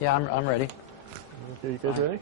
Yeah, I'm ready. Okay, you guys ready?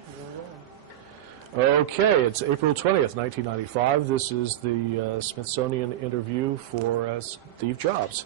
Okay, it's April 20th, 1995. This is the Smithsonian interview for Steve Jobs.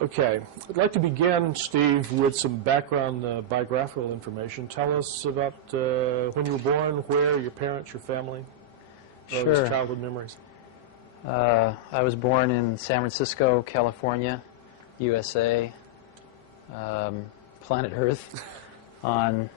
Okay, I'd like to begin, Steve, with some background biographical information. Tell us about when you were born, where, your parents, your family, Sure. childhood memories. I was born in San Francisco, California, USA, planet Earth, on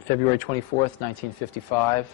February 24th, 1955.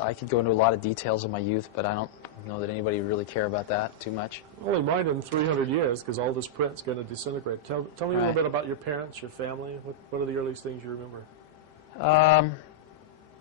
I could go into a lot of details of my youth, but I don't know that anybody would really care about that too much. Well, it might in 300 years, because all this print's going to disintegrate. Tell me a little bit about your parents, your family. What are the earliest things you remember?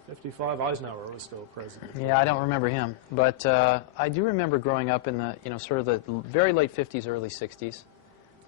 55, Eisenhower was still president. Yeah, I don't remember him, but I do remember growing up in the, sort of the very late 50s, early 60s. It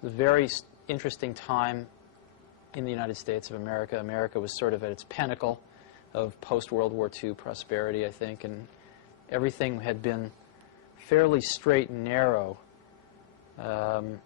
was a very interesting time in the United States of America. America was sort of at its pinnacle of post-World War II prosperity, I think, and everything had been fairly straight and narrow, from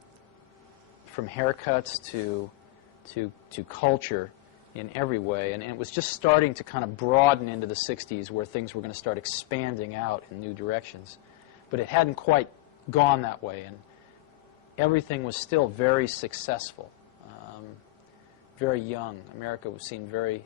haircuts to culture in every way, and it was just starting to kind of broaden into the 60s where things were going to start expanding out in new directions. But it hadn't quite gone that way, and everything was still very successful, very young. America was seen very,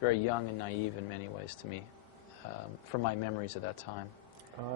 very young and naive in many ways to me, from my memories of that time.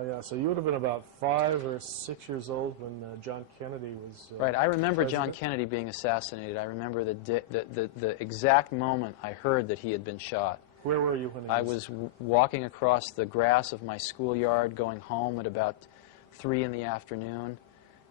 Yeah, so you would have been about 5 or 6 years old when John Kennedy was right, I remember president. John Kennedy being assassinated. I remember the exact moment I heard that he had been shot. Where were you when he I was walking across the grass of my schoolyard going home at about 3 in the afternoon,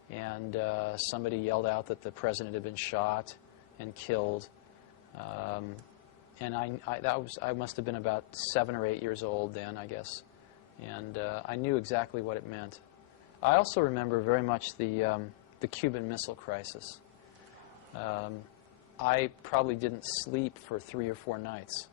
and somebody yelled out that the president had been shot and killed. And I must have been about 7 or 8 years old then, I guess. And I knew exactly what it meant. I also remember very much the Cuban Missile Crisis. I probably didn't sleep for 3 or 4 nights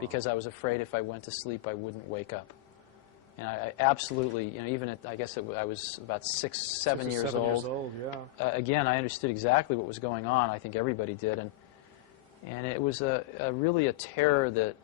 because I was afraid if I went to sleep I wouldn't wake up. And I absolutely, even at, I guess I was about 6, 7 years old. Yeah. Again, I understood exactly what was going on. I think everybody did. And it was really a terror that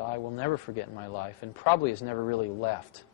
I will never forget in my life, and probably has never really left.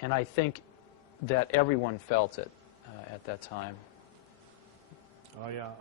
And I think that everyone felt it at that time. Oh, yeah.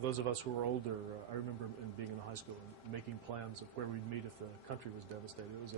Those of us who were older, I remember being in high school and making plans of where we'd meet if the country was devastated. It was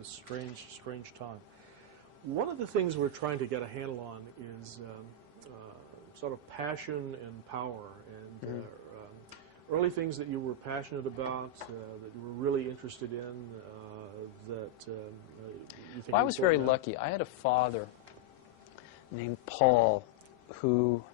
a strange, strange time. One of the things we're trying to get a handle on is sort of passion and power, and early things that you were passionate about, that you were really interested in, that you think I was very lucky. I had a father named Paul who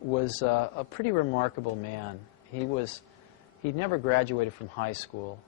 was a pretty remarkable man. He'd never graduated from high school.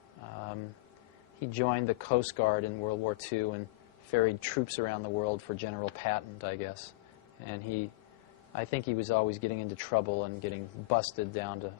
He joined the Coast Guard in World War II and ferried troops around the world for General Patton, I guess. And I think he was always getting into trouble and getting busted down to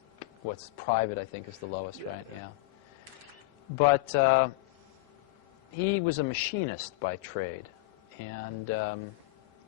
what's private, I think, is the lowest, right? Yeah. But he was a machinist by trade and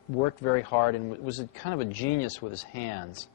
worked very hard and was kind of a genius with his hands.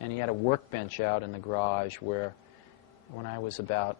And he had a workbench out in the garage where, when I was about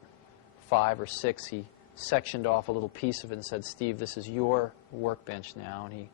5 or 6, he sectioned off a little piece of it and said, "Steve, this is your workbench now." And he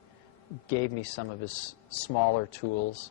gave me some of his smaller tools,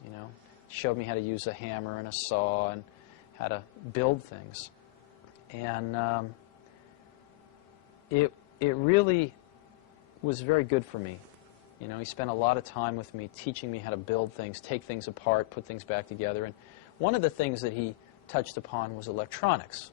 showed me how to use a hammer and a saw and how to build things. And it really was very good for me. He spent a lot of time with me teaching me how to build things, take things apart, put things back together. And one of the things that he touched upon was electronics.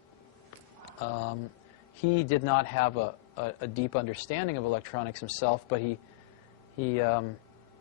He did not have a deep understanding of electronics himself, but he'd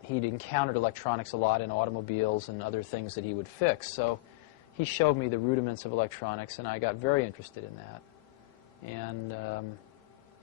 encountered electronics a lot in automobiles and other things that he would fix. So he showed me the rudiments of electronics, and I got very interested in that. And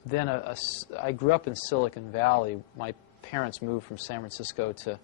then I grew up in Silicon Valley. My parents moved from San Francisco to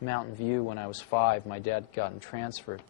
Mountain View when I was 5. My dad had gotten transferred.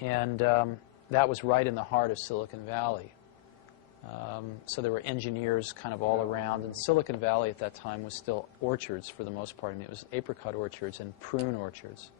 And that was right in the heart of Silicon Valley. So there were engineers kind of all around, and Silicon Valley at that time was still orchards for the most part. I mean, it was apricot orchards and prune orchards,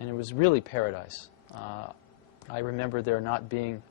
and it was really paradise. I remember there not being...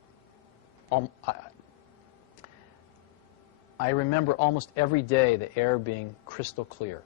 I remember almost every day the air being crystal clear,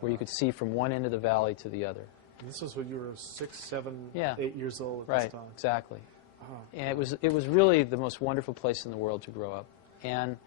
where you could see from one end of the valley to the other. And this was when you were 6, 7, Yeah. 8 years old at Right, this time. exactly. Uh-huh. And it was really the most wonderful place in the world to grow up. And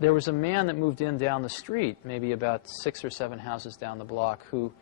there was a man that moved in down the street, maybe about 6 or 7 houses down the block, who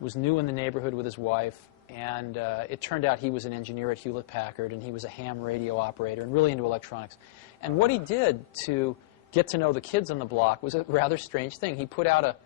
was new in the neighborhood with his wife. And it turned out he was an engineer at Hewlett-Packard, and he was a ham radio operator and really into electronics. And what he did to get to know the kids on the block was a rather strange thing. He put out a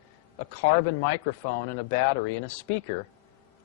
carbon microphone and a battery and a speaker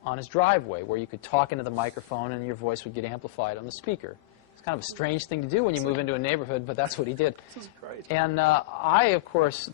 on his driveway where you could talk into the microphone and your voice would get amplified on the speaker. It's kind of a strange thing to do when you move into a neighborhood, but that's what he did. This is great. And I, of course,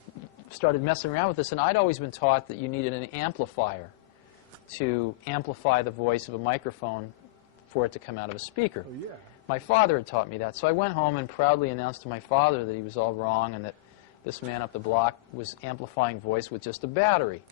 started messing around with this, and I'd always been taught that you needed an amplifier to amplify the voice of a microphone for it to come out of a speaker. Oh, yeah. My father had taught me that, so I went home and proudly announced to my father that he was all wrong and that this man up the block was amplifying voice with just a battery.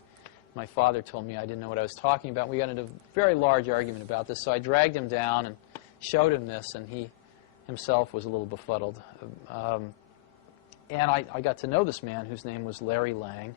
My father told me I didn't know what I was talking about. We got into a very large argument about this, so I dragged him down and showed him this, and he himself was a little befuddled. And I got to know this man whose name was Larry Lang,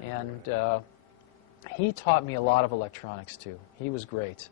and he taught me a lot of electronics, too. He was great.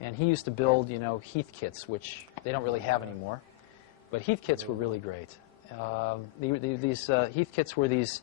And he used to build, you know, Heath kits, which they don't really have anymore. But Heath kits were really great. These Heath kits were these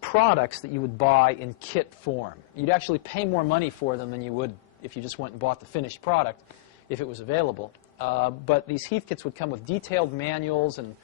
products that you would buy in kit form. You'd actually pay more money for them than you would if you just went and bought the finished product, if it was available. But these Heath kits would come with detailed manuals and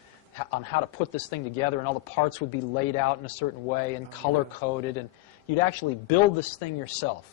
on how to put this thing together, and all the parts would be laid out in a certain way and color-coded, and you'd actually build this thing yourself.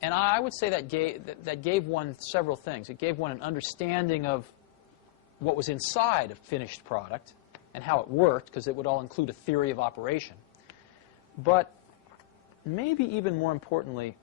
And I would say that gave one several things. It gave one an understanding of what was inside a finished product and how it worked, because it would all include a theory of operation. But maybe even more importantly,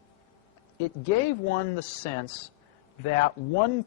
it gave one the sense that one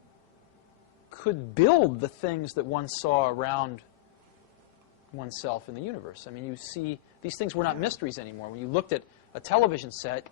could build the things that one saw around oneself in the universe. I mean, you see, these things were not mysteries anymore. When you looked at a television set,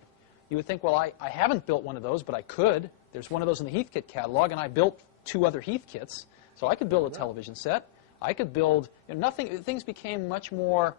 you would think, well, I haven't built one of those, but I could. There's one of those in the Heathkit catalog, and I built 2 other Heathkits, so I could build a television set. I could build, you know, things became much more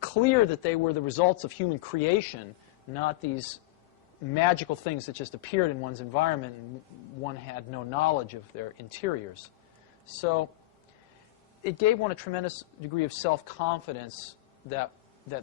clear that they were the results of human creation, not these magical things that just appeared in one's environment and one had no knowledge of their interiors. So it gave one a tremendous degree of self-confidence that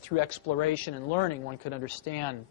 through exploration and learning one could understand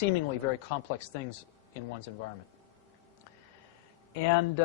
seemingly very complex things in one's environment. And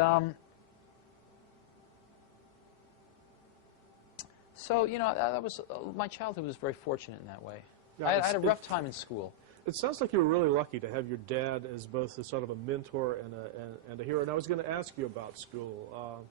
so, you know, that was my childhood was very fortunate in that way. Yeah, I had a rough time in school. It sounds like you were really lucky to have your dad as both a sort of a mentor and a hero. And I was going to ask you about school.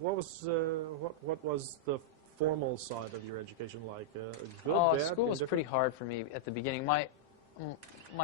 What was the formal side of your education like? Good, bad, School was pretty hard for me at the beginning. My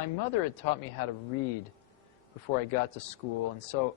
mother had taught me how to read before I got to school, and so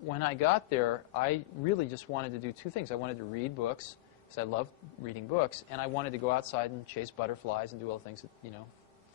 when I got there, I really just wanted to do 2 things. I wanted to read books, because I loved reading books, and I wanted to go outside and chase butterflies and do all the things that, you know,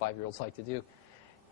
5-year-olds like to do.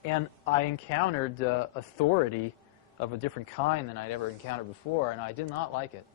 And I encountered authority of a different kind than I'd ever encountered before, and I did not like it.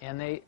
And they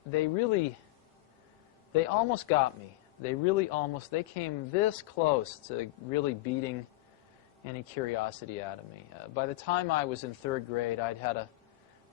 almost got me. They came this close to really beating any curiosity out of me. By the time I was in 3rd grade, I'd had a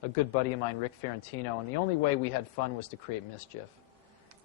good buddy of mine, Rick Ferrantino, and the only way we had fun was to create mischief.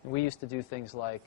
And we used to do things like,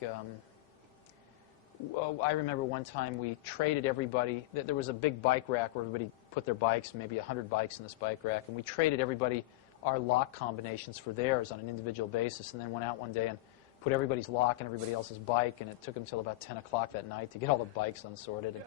I remember one time we traded everybody. There was a big bike rack where everybody put their bikes, maybe 100 bikes in this bike rack, and we traded everybody our lock combinations for theirs on an individual basis, and then went out one day and put everybody's lock in everybody else's bike, and it took them until about 10 o'clock that night to get all the bikes unsorted and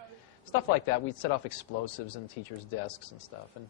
stuff like that. We'd set off explosives in teachers' desks and stuff, and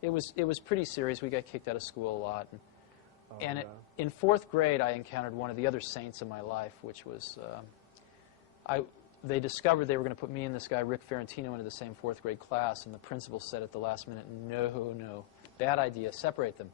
it was pretty serious. We got kicked out of school a lot. In 4th grade, I encountered one of the other saints in my life, which was they discovered they were going to put me and this guy, Rick Ferrantino, into the same 4th grade class, and the principal said at the last minute, no, bad idea, separate them.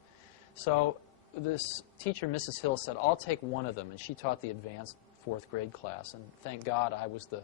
So this teacher, Mrs. Hill, said, I'll take one of them, and she taught the advanced 4th grade class, and thank God I was the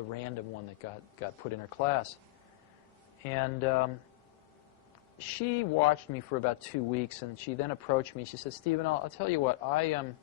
random one that got put in her class. And she watched me for about 2 weeks, and she then approached me. She said, Stephen, I'll tell you what, I'll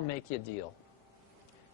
make you a deal.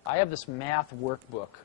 I have this math workbook,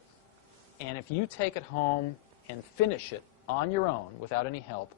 and if you take it home and finish it on your own without any help,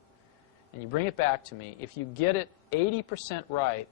and you bring it back to me, if you get it 80% right,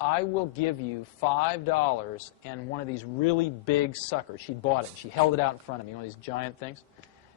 I will give you $5 and one of these really big suckers. She bought it. She held it out in front of me, one of these giant things.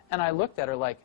And I looked at her like,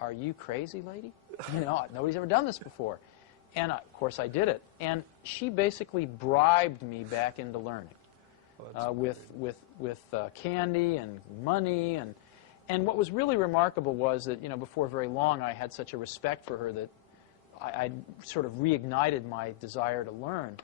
are you crazy, lady? You know, nobody's ever done this before. And, of course, I did it. And she basically bribed me back into learning with candy and money. And what was really remarkable was that, you know, before very long, I had such a respect for her that I sort of reignited my desire to learn.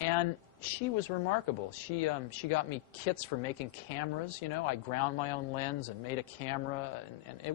And she was remarkable. She got me kits for making cameras. You know, I ground my own lens and made a camera, and it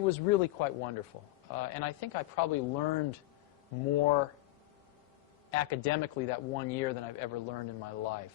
was really quite wonderful. And I think I probably learned more academically that 1 year than I've ever learned in my life.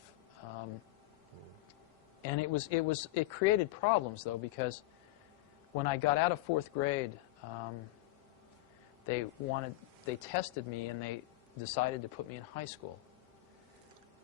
And it created problems, though, because when I got out of 4th grade, they tested me and they decided to put me in high school.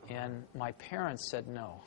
And my parents said no,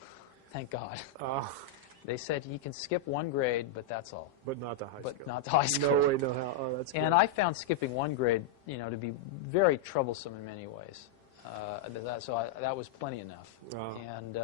thank God. They said you can skip 1 grade, but that's all. But not to high school. But not to high school. No way, no how. Oh, that's good. And I found skipping 1 grade, you know, to be very troublesome in many ways. That was plenty enough. And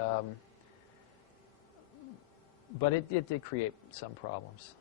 but it did create some problems.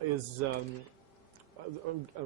I'm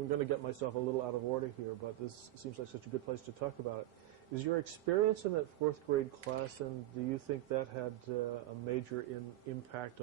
going to get myself a little out of order here, but this seems like such a good place to talk about it. Is your experience in that 4th grade class, and do you think that had a major impact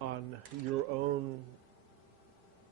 on your own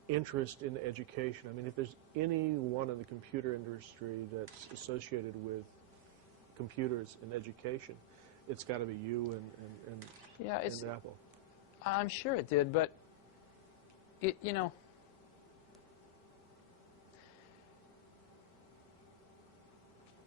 interest in education? I mean, if there's anyone in the computer industry that's associated with computers and education, it's got to be you and Apple. I'm sure it did, but you know,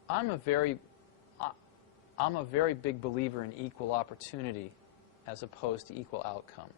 I'm a very big believer in equal opportunity as opposed to equal outcome.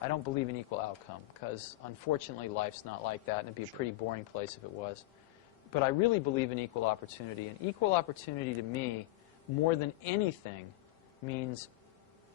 I don't believe in equal outcome because, unfortunately, life's not like that, and it'd be a pretty boring place if it was. But I really believe in equal opportunity, and equal opportunity to me, more than anything, means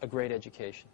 a great education.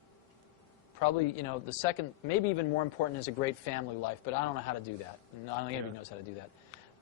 Probably, you know, the second, maybe even more important is a great family life, but I don't know how to do that. I don't think anybody knows how to do that.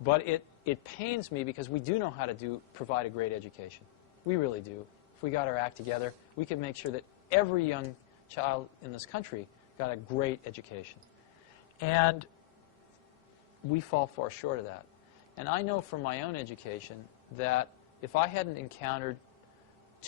But it pains me because we do know how to provide a great education. We really do. If we got our act together, we could make sure that every young child in this country got a great education. And we fall far short of that. And I know from my own education that if I hadn't encountered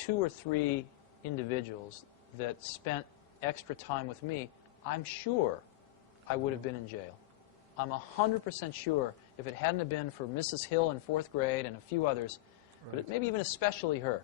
2 or 3 individuals that spent extra time with me, I'm sure I would have been in jail. I'm 100% sure if it hadn't have been for Mrs. Hill in 4th grade and a few others, but maybe even especially her,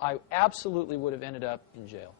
I absolutely would have ended up in jail.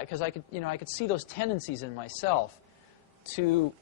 Because I could see those tendencies in myself to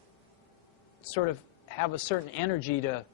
sort of have a certain energy to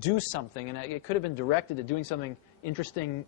do something, and it could have been directed to doing something interesting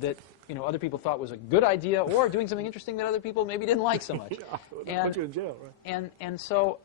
that other people thought was a good idea, or doing something interesting that other people maybe didn't like so much. Put you in jail, right? And so,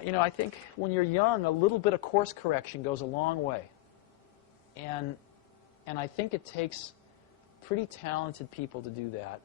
I think when you're young, a little bit of course correction goes a long way. And I think it takes pretty talented people to do that.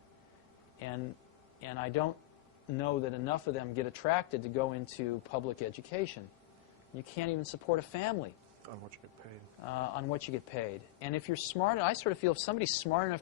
And I don't know that enough of them get attracted to go into public education. You can't even support a family on what you get paid. On what you get paid. And if you're smart, I sort of feel if somebody's smart enough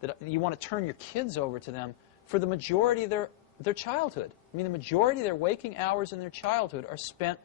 that you want to turn your kids over to them for the majority of their childhood. I mean, the majority of their waking hours in their childhood are spent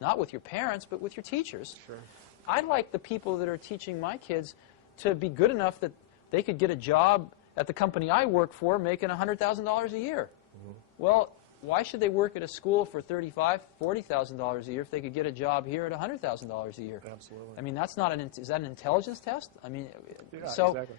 not with your parents, but with your teachers. Sure. I'd like the people that are teaching my kids to be good enough that they could get a job at the company I work for making $100,000 a year. Mm-hmm. Well, why should they work at a school for $35,000, $40,000 a year if they could get a job here at $100,000 a year? Absolutely. I mean, that's not is that an intelligence test? I mean, yeah, so exactly.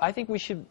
I think we should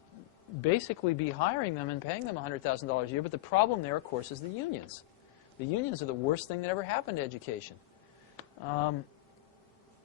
basically be hiring them and paying them $100,000 a year. But the problem there, of course, is the unions. The unions are the worst thing that ever happened to education.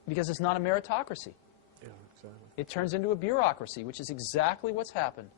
Because it's not a meritocracy. Yeah, exactly. It turns into a bureaucracy, which is exactly what's happened.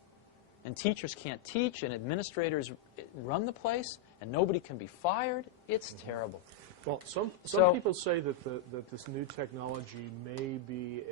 And teachers can't teach, and administrators run the place, and nobody can be fired. It's terrible. Well, some people say that that this new technology may be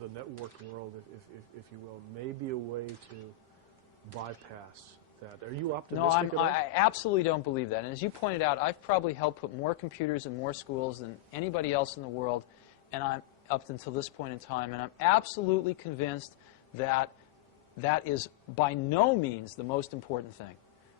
the networking world, if you will, may be a way to bypass that. Are you optimistic at all? I absolutely don't believe that. And as you pointed out, I've probably helped put more computers in more schools than anybody else in the world, and I'm up until this point in time, and I'm absolutely convinced that that is by no means the most important thing.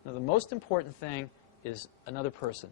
Now, the most important thing is another person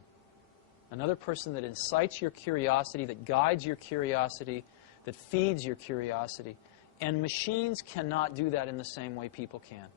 that incites your curiosity, that guides your curiosity, that feeds your curiosity. And machines cannot do that in the same way people can.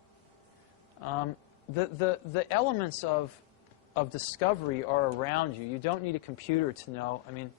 The elements of discovery are around you. You don't need a computer to know. I mean,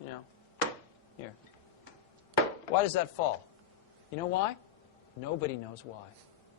you know, here. Why does that fall? You know why? Nobody knows why.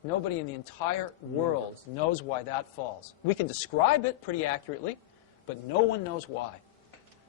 Nobody in the entire world knows why that falls. We can describe it pretty accurately, but no one knows why.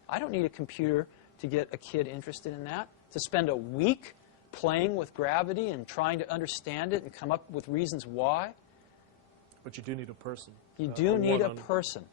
I don't need a computer to get a kid interested in that, to spend a week playing with gravity and trying to understand it and come up with reasons why. But you do need a person. You do need a person.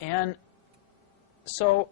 And so,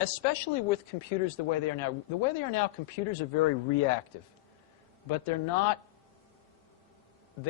especially with computers the way they are now, computers are very reactive. But they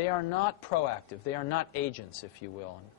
are not proactive. They are not agents, if you will. And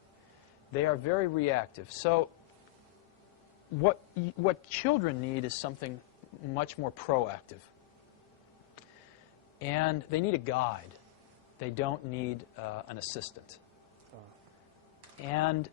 they are very reactive. So what children need is something much more proactive. And they need a guide. They don't need an assistant. And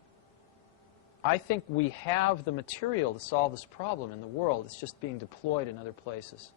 I think we have the material to solve this problem in the world. It's just being deployed in other places.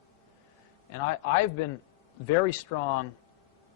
And I've been very strong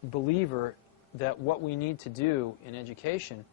believer that what we need to do in education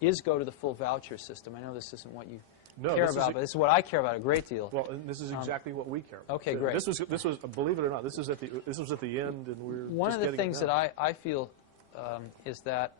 is go to the full voucher system. I know this isn't what you care about, but this is what I care about a great deal. Well, and this is exactly what we care about. Okay, great. This was believe it or not, this was at the end, and we're one of the things that I feel is that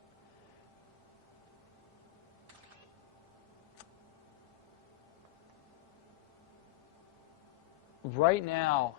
right now,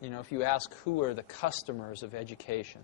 you know, if you ask who are the customers of education,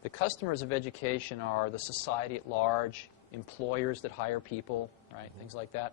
the customers of education are the society at large, employers that hire people, right, things like that.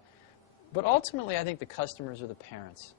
But ultimately, I think the customers are the parents,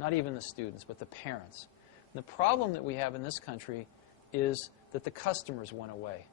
not even the students, but the parents. And the problem that we have in this country is that the customers went away.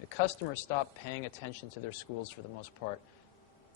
The customers stopped paying attention to their schools for the most part.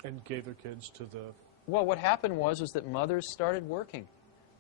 And gave their kids to the... Well, what happened was that mothers started working.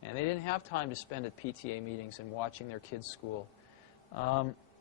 And they didn't have time to spend at PTA meetings and watching their kids' school.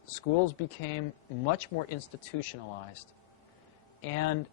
Schools became much more institutionalized. And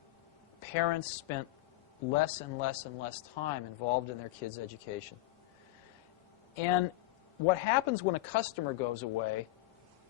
parents spent less and less and less time involved in their kids' education. And what happens when a customer goes away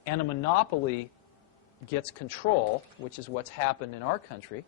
and a monopoly gets control, which is what's happened in our country,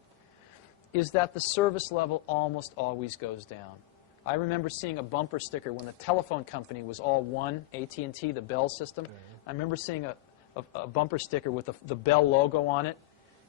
is that the service level almost always goes down. I remember seeing a bumper sticker when the telephone company was all one, AT&T, the Bell system. I remember seeing a bumper sticker with the Bell logo on it,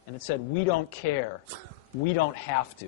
and it said, "We don't care. We don't have to."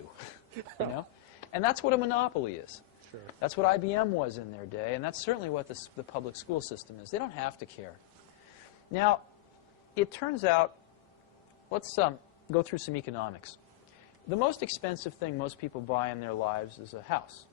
You know? And that's what a monopoly is. Sure. That's what IBM was in their day, and that's certainly what the public school system is. They don't have to care. Now, it turns out, let's go through some economics. The most expensive thing most people buy in their lives is a house.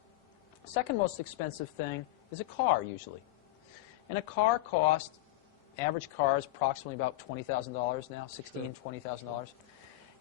Second most expensive thing is a car, usually. And a car costs, average car is approximately about $20,000 now, $16,000, $20,000.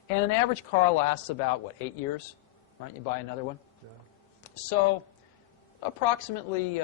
And an average car lasts about, what, 8 years? Right? You buy another one? Yeah. So approximately,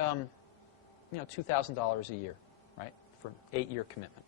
$2,000 a year, right, for an 8-year commitment.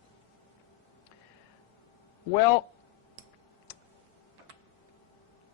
Well,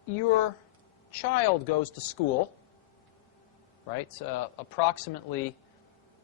your child goes to school, right, approximately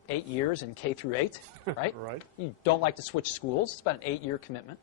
8 years in K through 8, right? Right. You don't like to switch schools. It's about an 8-year commitment.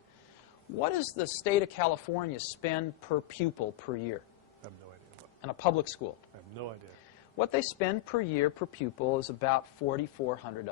What does the state of California spend per pupil per year? I have no idea. In a public school? I have no idea. What they spend per year per pupil is about $4,400.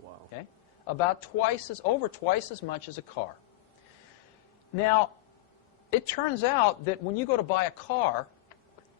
Wow. Okay? Over twice as much as a car. Now, it turns out that when you go to buy a car,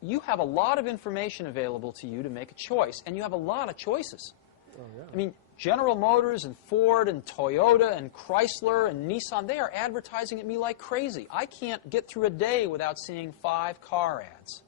you have a lot of information available to you to make a choice, and you have a lot of choices. Oh, yeah. I mean, General Motors and Ford and Toyota and Chrysler and Nissan, they are advertising at me like crazy. I can't get through a day without seeing 5 car ads.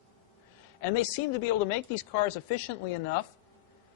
And they seem to be able to make these cars efficiently enough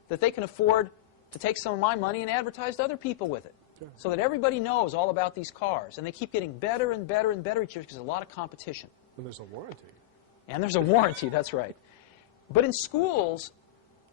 that they can afford to take some of my money and advertise to other people with it. Sure. So that everybody knows all about these cars. And they keep getting better and better and better each year because there's a lot of competition. And there's a warranty. And there's a warranty, that's right. But in schools,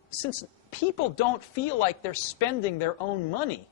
since people don't feel like they're spending their own money,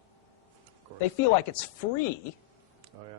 they feel like it's free,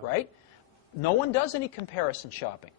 right? No one does any comparison shopping.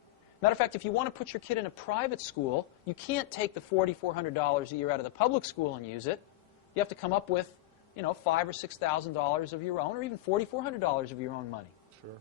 Matter of fact, if you want to put your kid in a private school, you can't take the $4,400 a year out of the public school and use it. You have to come up with, you know, $5,000 or $6,000 of your own, or even $4,400 of your own money. Sure.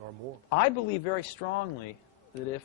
Or more. I believe very strongly that if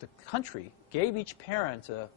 the country gave each parent a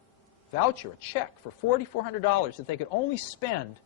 voucher, a check for $4,400 that they could only spend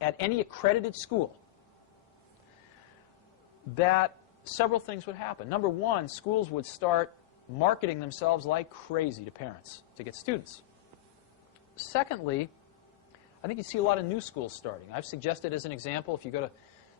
at any accredited school, that several things would happen. Number one, schools would start marketing themselves like crazy to parents to get students. Secondly, I think you see a lot of new schools starting. I've suggested as an example, if you go to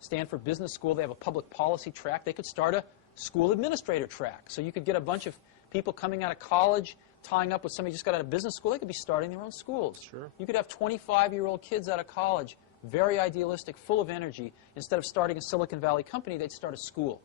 Stanford Business School, they have a public policy track. They could start a school administrator track. So you could get a bunch of people coming out of college, tying up with somebody who just got out of business school. They could be starting their own schools. Sure. You could have 25-year-old kids out of college, very idealistic, full of energy. Instead of starting a Silicon Valley company, they'd start a school.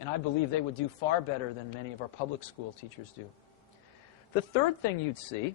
And I believe they would do far better than many of our public school teachers do. The third thing you'd see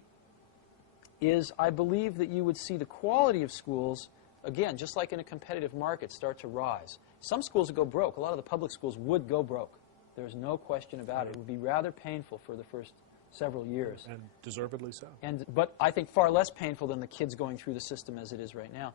is I believe that you would see the quality of schools, again, just like in a competitive market, start to rise. Some schools would go broke. A lot of the public schools would go broke. There's no question about it. It would be rather painful for the first several years. And deservedly so. But I think far less painful than the kids going through the system as it is right now.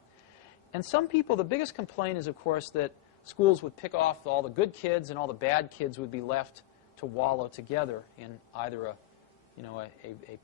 And some people, the biggest complaint is, of course, that schools would pick off all the good kids and all the bad kids would be left to wallow together in either a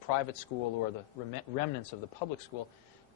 private school or the remnants of the public school.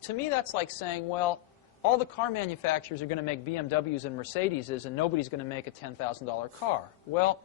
To me, that's like saying, well, all the car manufacturers are going to make BMWs and Mercedeses and nobody's going to make a $10,000 car. Well,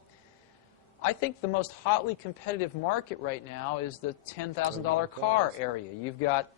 I think the most hotly competitive market right now is the $10,000 car area. You've got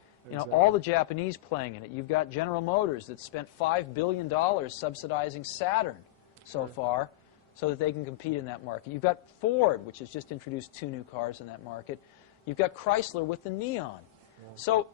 all the Japanese playing in it. You've got General Motors that spent $5 billion subsidizing Saturn so far so that they can compete in that market. You've got Ford, which has just introduced 2 new cars in that market. You've got Chrysler with the Neon. Yeah. So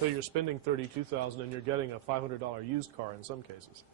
you're spending $32,000 and you're getting a $500 used car in some cases.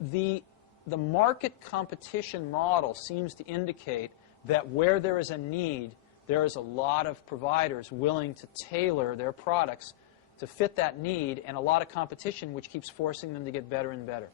The market competition model seems to indicate that where there is a need, there is a lot of providers willing to tailor their products to fit that need, and a lot of competition which keeps forcing them to get better and better.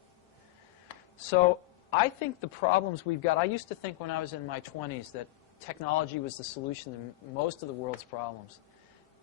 So I think the problems we've got, I used to think when I was in my 20s that technology was the solution to most of the world's problems.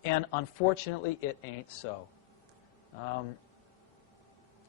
And unfortunately, it ain't so.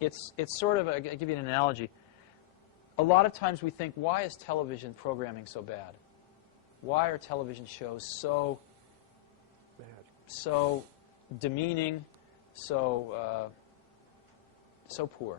It's sort of, I'll give you an analogy. A lot of times we think, why is television programming so bad? Why are television shows so demeaning, so poor?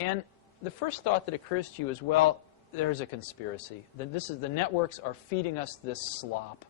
And the first thought that occurs to you is, well, there's a conspiracy. The networks are feeding us this slop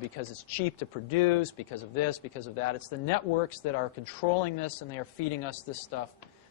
because it's cheap to produce, because of this, because of that. It's the networks that are controlling this, and they are feeding us this stuff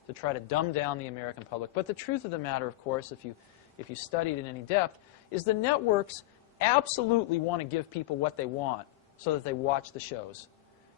to try to dumb down the American public. But the truth of the matter, of course, if you study it in any depth, is the networks absolutely want to give people what they want so that they watch the shows.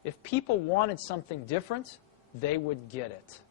If people wanted something different, they would get it.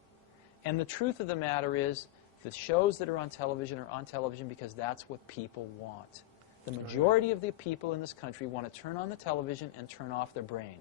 And the truth of the matter is, the shows that are on television because that's what people want. The majority of the people in this country want to turn on the television and turn off their brain.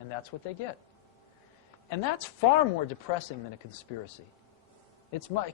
And that's what they get. And that's far more depressing than a conspiracy.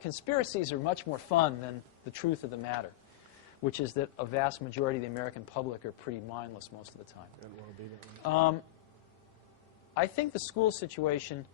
Conspiracies are much more fun than the truth of the matter, which is that a vast majority of the American public are pretty mindless most of the time. I think the school situation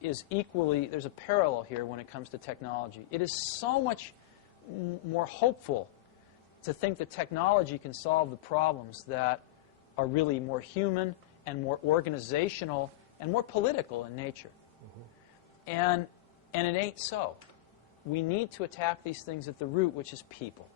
is equally, there's a parallel here when it comes to technology. It is so much more hopeful to think that technology can solve the problems that are really more human and more organizational and more political in nature. And it ain't so. we need to attack these things at the root, which is people,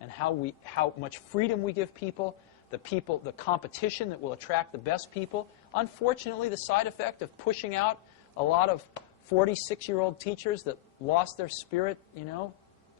and how much freedom we give people, the competition that will attract the best people. Unfortunately, the side effect of pushing out a lot of 46-year-old teachers that lost their spirit,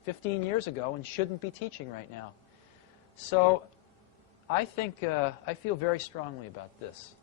15 years ago and shouldn't be teaching right now. So I think I feel very strongly about this.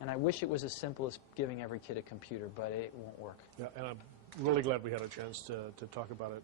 And I wish it was as simple as giving every kid a computer, but it won't work. Yeah, and I'm really glad we had a chance to talk about it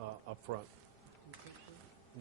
up front.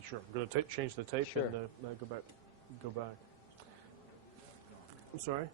Sure. I'm going to change the tape Sure. and go back. I'm sorry?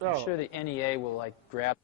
I'm sure the NEA will grab.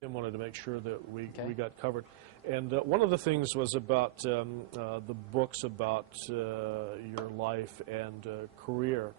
I wanted to make sure that we got covered. And one of the things was about the books about your life and career.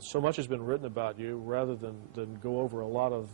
So much has been written about you. Rather than go over a lot of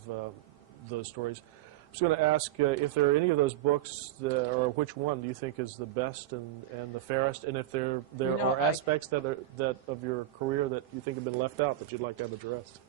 those stories, I was going to ask if there are any of those books, or which one do you think is the best and the fairest, and if there are aspects that of your career that you think have been left out that you'd like to have addressed.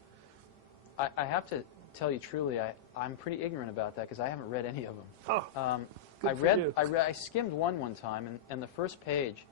I have to tell you truly, I'm pretty ignorant about that because I haven't read any of them. Oh, I skimmed one time, and the first page,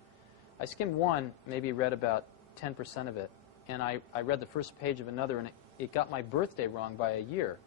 I skimmed one, maybe read about 10% of it, and I read the first page of another, and it got my birthday wrong by a year.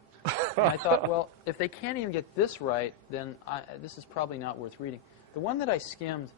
And I thought, well, if they can't even get this right, then this is probably not worth reading. The one that I skimmed,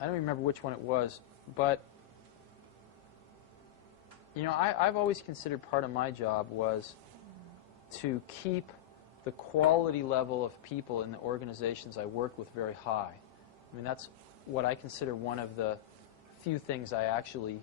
I don't remember which one it was, but I've always considered part of my job was to keep the quality level of people in the organizations I work with very high. I mean, that's what I consider one of the few things I actually,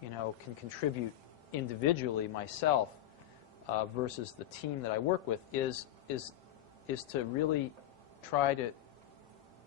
can contribute individually myself versus the team that I work with is to really try to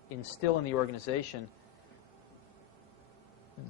instill in the organization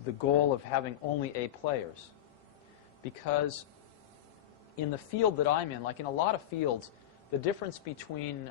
the goal of having only A players. Because in the field that I'm in, like in a lot of fields, the difference between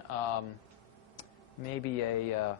maybe the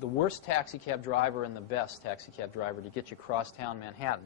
worst taxi cab driver and the best taxi cab driver to get you across town Manhattan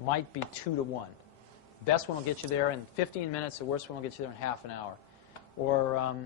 might be 2 to 1. Best one will get you there in 15 minutes. The worst one will get you there in half an hour. Or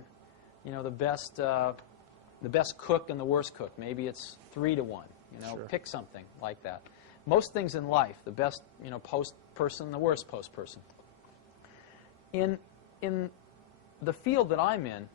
the best cook and the worst cook. Maybe it's 3 to 1. Sure. Pick something like that. Most things in life, the best post person, the worst post person. In the field that I'm in,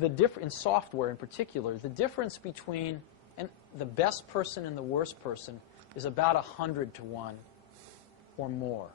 in software in particular, the difference between the best person and the worst person is about 100 to 1 or more.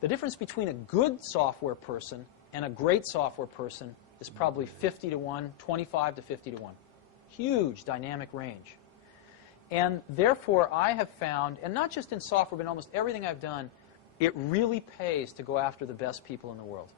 The difference between a good software person and a great software person is probably 50 to 1, 25 to 50 to 1. Huge dynamic range. And therefore, I have found, and not just in software, but in almost everything I've done, it really pays to go after the best people in the world.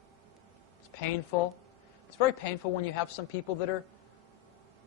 It's painful. It's very painful when you have some people that are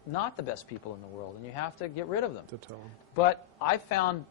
not the best people in the world, and you have to get rid of them. To tell them. But I found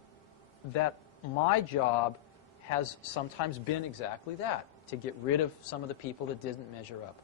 that my job has sometimes been exactly that, to get rid of some of the people that didn't measure up.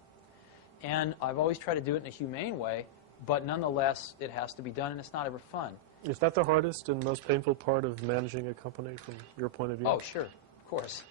And I've always tried to do it in a humane way, but nonetheless, it has to be done, and it's not ever fun. Is that the hardest and most painful part of managing a company from your point of view? Oh, sure, of course.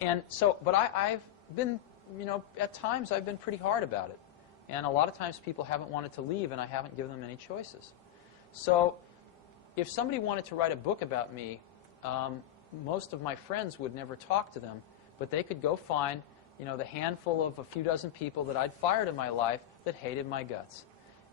And so, but I've been, at times I've been pretty hard about it. And a lot of times people haven't wanted to leave, and I haven't given them any choices. So if somebody wanted to write a book about me, most of my friends would never talk to them, but they could go find, the handful of a few dozen people that I'd fired in my life that hated my guts.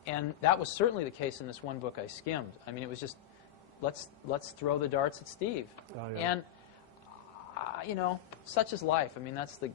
And that was certainly the case in this one book I skimmed. I mean, it was just, let's throw the darts at Steve. Oh, yeah. And, such is life. I mean, that's the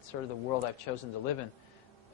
sort of the world I've chosen to live in.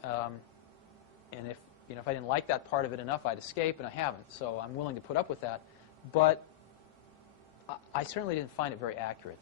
And if I didn't like that part of it enough, I'd escape, and I haven't. So I'm willing to put up with that. But I certainly didn't find it very accurate.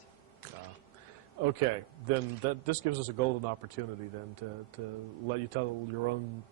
Okay, then this gives us a golden opportunity then to let you tell your own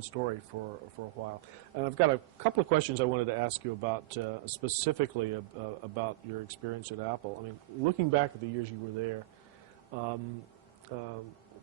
story for a while. And I've got a couple of questions I wanted to ask you about specifically about your experience at Apple. I mean, looking back at the years you were there,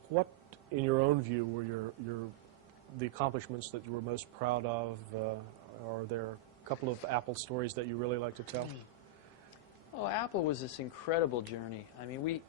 what, in your own view, were the accomplishments that you were most proud of? Are there a couple of Apple stories that you really like to tell? Oh, Apple was this incredible journey. I mean, we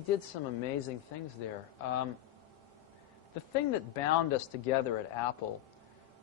did some amazing things there. The thing that bound us together at Apple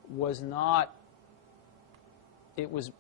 was not, it was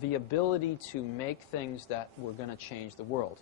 the ability to make things that were going to change the world.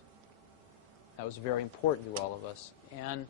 That was very important to all of us. And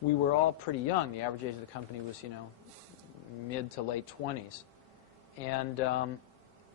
we were all pretty young. The average age of the company was, mid to late 20s. And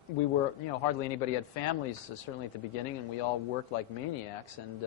we were, hardly anybody had families, certainly at the beginning, and we all worked like maniacs. And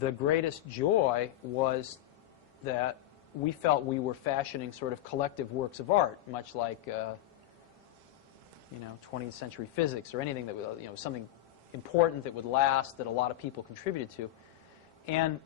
the greatest joy was that we felt we were fashioning sort of collective works of art, much like 20th century physics or anything that was, something important that would last, that a lot of people contributed to. And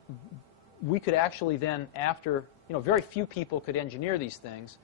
we could actually then, after, very few people could engineer these things,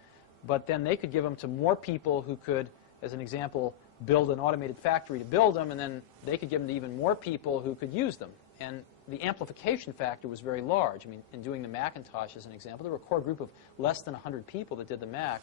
but then they could give them to more people who could, as an example, build an automated factory to build them, and then they could give them to even more people who could use them. And the amplification factor was very large. I mean, in doing the Macintosh as an example, there were a core group of less than 100 people that did the Mac,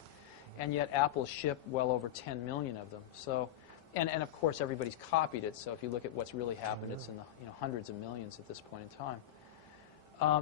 and yet Apple shipped well over 10 million of them. So, and of course, everybody's copied it. So if you look at what's really happened, it's in the hundreds of millions at this point in time.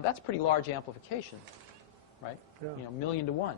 That's pretty large amplification, right? Yeah. 1,000,000 to 1.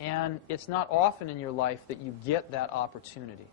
And it's not often in your life that you get that opportunity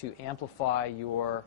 to amplify your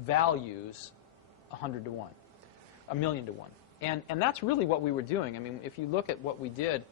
values 100 to 1, 1,000,000 to 1. And that's really what we were doing. I mean, if you look at what we did,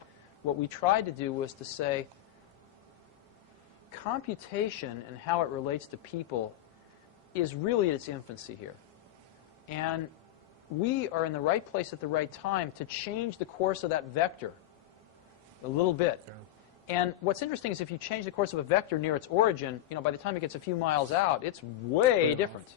what we tried to do was to say computation and how it relates to people is really at its infancy here. And we are in the right place at the right time to change the course of that vector a little bit. Yeah. And what's interesting is if you change the course of a vector near its origin, by the time it gets a few miles out, it's way different.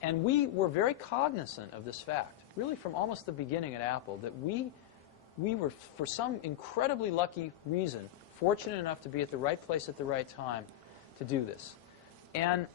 And we were very cognizant of this fact, really from almost the beginning at Apple, that we were, for some incredibly lucky reason, fortunate enough to be at the right place at the right time to do this. And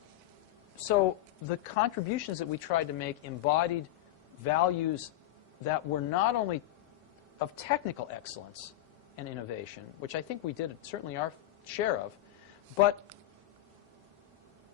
so the contributions that we tried to make embodied values that were not only of technical excellence and innovation, which I think we did certainly our share of, but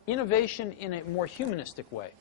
innovation in a more humanistic way.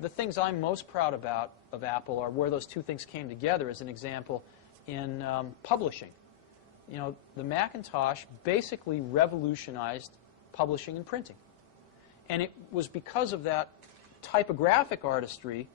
The things I'm most proud about of Apple are where those two things came together, as an example, in publishing. The Macintosh basically revolutionized publishing and printing. And it was because of that typographic artistry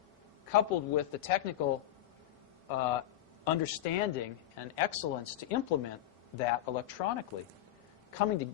coupled with the technical understanding and excellence to implement that electronically,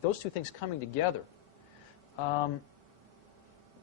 those two things coming together.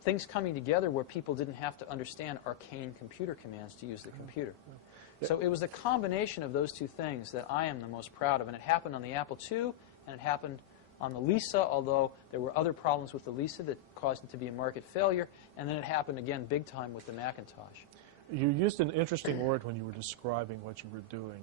Things coming together where people didn't have to understand arcane computer commands to use the computer. So it was the combination of those two things that I am the most proud of. And it happened on the Apple II, and it happened on the Lisa, although there were other problems with the Lisa that caused it to be a market failure. And then it happened again big time with the Macintosh. You used an interesting word when you were describing what you were doing.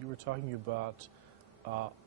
You were talking about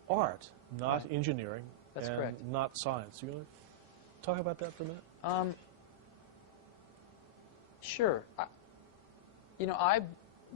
art, not engineering. That's and correct. Not science. You want to talk about that for a minute? Sure. I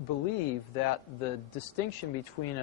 believe that the distinction between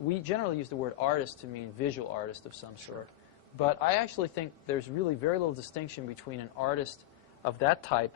we generally use the word artist to mean visual artist of some sort. But I actually think there's really very little distinction between an artist of that type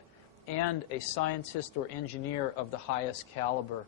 and a scientist or engineer of the highest caliber.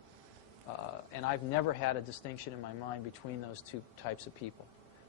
And I've never had a distinction in my mind between those two types of people.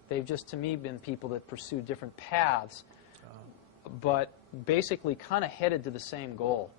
They've just, to me, been people that pursue different paths, but basically kind of headed to the same goal,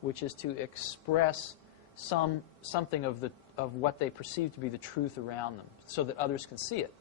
which is to express something of what they perceive to be the truth around them, so that others can see it,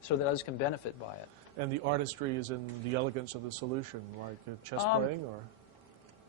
so that others can benefit by it. And the artistry is in the elegance of the solution, like chess playing or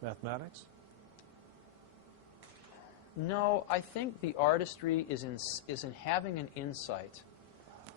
mathematics? No, I think the artistry is in having an insight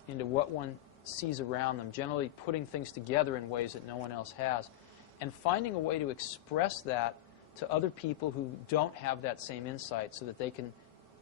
into what one sees around them, generally putting things together in ways that no one else has, and finding a way to express that to other people who don't have that same insight, so that they can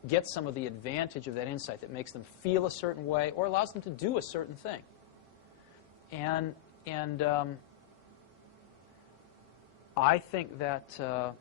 get some of the advantage of that insight that makes them feel a certain way or allows them to do a certain thing. And I think that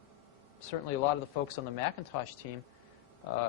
certainly a lot of the folks on the Macintosh team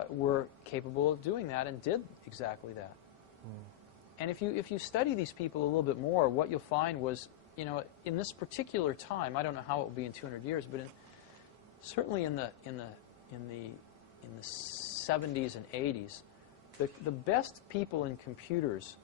were capable of doing that and did exactly that. And if you study these people a little bit more, what you'll find was, in this particular time, I don't know how it will be in 200 years, but certainly in the 70s and 80s, the best people in computers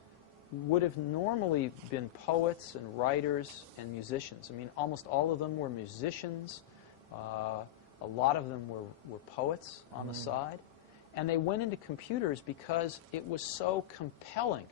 would have normally been poets and writers and musicians. I mean, almost all of them were musicians. A lot of them were poets on the side. And they went into computers because it was so compelling,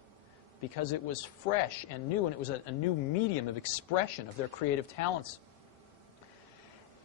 because it was fresh and new, and it was a new medium of expression of their creative talents.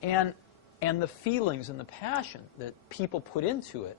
And the feelings and the passion that people put into it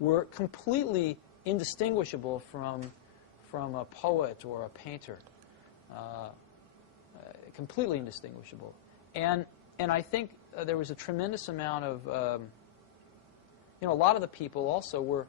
were completely indistinguishable from a poet or a painter, completely indistinguishable. And I think there was a tremendous amount of, a lot of the people also were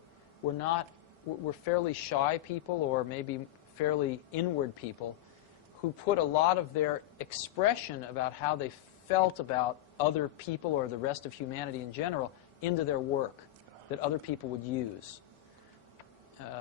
fairly shy people, or maybe fairly inward people, who put a lot of their expression about how they felt about other people or the rest of humanity in general into their work that other people would use.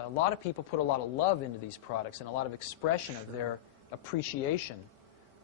A lot of people put a lot of love into these products and a lot of expression of their appreciation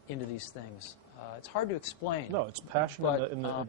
into these things. It's hard to explain. No, it's passion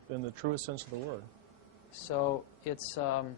in the truest sense of the word. So it's, and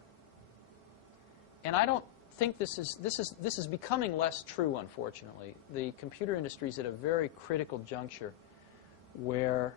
I don't think this is becoming less true, unfortunately. The computer industry is at a very critical juncture where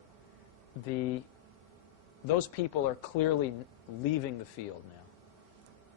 those people are clearly leaving the field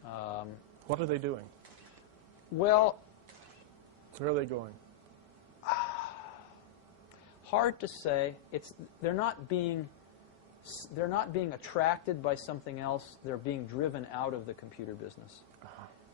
now. What are they doing? Well, where are they going? Hard to say. They're not being attracted by something else. They're being driven out of the computer business.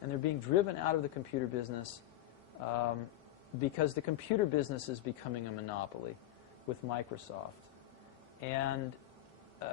And they're being driven out of the computer business because the computer business is becoming a monopoly with Microsoft. And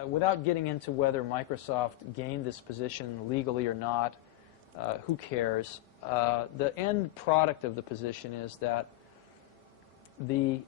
without getting into whether Microsoft gained this position legally or not, who cares? The end product of the position is that the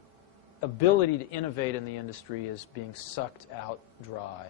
ability to innovate in the industry is being sucked out dry.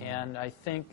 And I think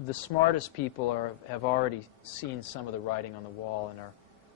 the smartest people have already seen some of the writing on the wall and are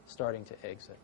starting to exit.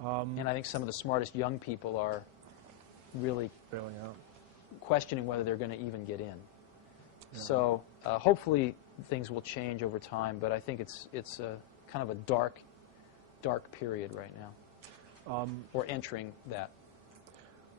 And I think some of the smartest young people are really bailing out, questioning whether they're going to even get in. Yeah. So hopefully things will change over time, but I think it's a kind of a dark period right now. We're entering that.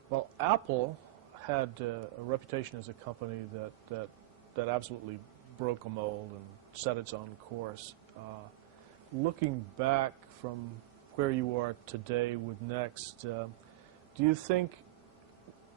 Well, Apple had a reputation as a company that absolutely broke a mold and set its own course. Looking back from where you are today with Next, do you think,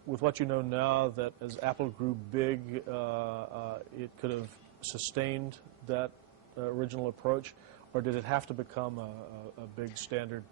with what you know now, that as Apple grew big, it could have sustained that original approach, or did it have to become a big standard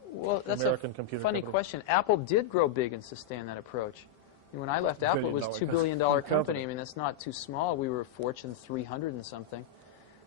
American computer funny company? question. Apple did grow big and sustain that approach. When I left Apple, it was a $2 billion company. I mean, that's not too small. We were Fortune 300 and something,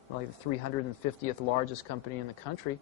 like the 350th largest company in the country.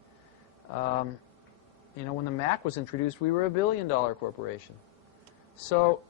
When the Mac was introduced, we were a $1 billion corporation. So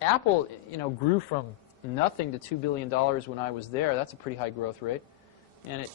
Apple, grew from nothing to $2 billion when I was there. That's a pretty high growth rate. And it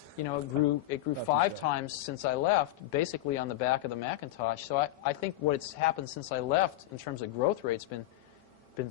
grew 5 times since I left, basically on the back of the Macintosh. So I think what's happened since I left in terms of growth rate's been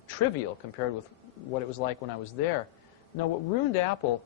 trivial compared with what it was like when I was there. No, what ruined Apple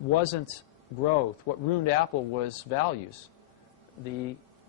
wasn't growth. What ruined Apple was values.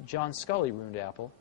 John Sculley ruined Apple,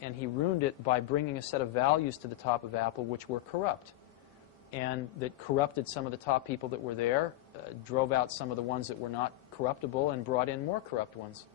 and he ruined it by bringing a set of values to the top of Apple which were corrupt, and that corrupted some of the top people that were there, drove out some of the ones that were not corruptible, and brought in more corrupt ones,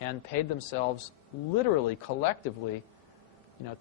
and paid themselves literally, collectively,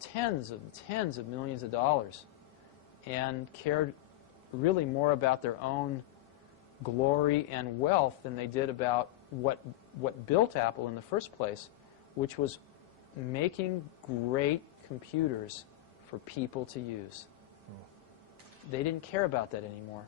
tens of millions of dollars, and cared really more about their own glory and wealth than they did about what built Apple in the first place, which was making great computers for people to use. They didn't care about that anymore.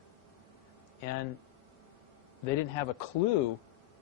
And they didn't have a clue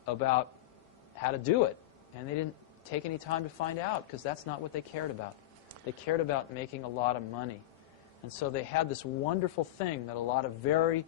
about how to do it. And they didn't take any time to find out, because that's not what they cared about. They cared about making a lot of money. And so they had this wonderful thing that a lot of very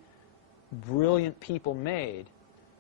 brilliant people made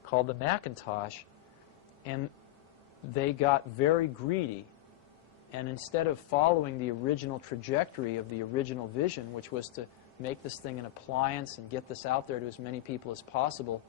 called the Macintosh, and they got very greedy. And instead of following the original trajectory of the original vision, which was to make this thing an appliance and get this out there to as many people as possible,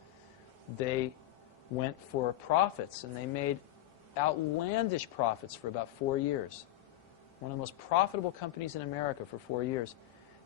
they went for profits, and they made outlandish profits for about 4 years. One of the most profitable companies in America for 4 years.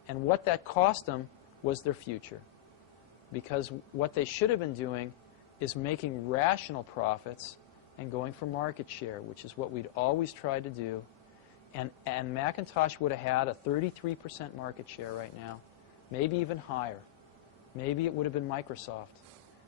And what that cost them was their future. Because what they should have been doing is making rational profits and going for market share, which is what we'd always tried to do. And Macintosh would have had a 33% market share right now, maybe even higher. Maybe it would have been Microsoft,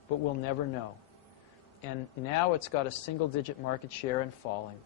but we'll never know. And now it's got a single-digit market share and falling.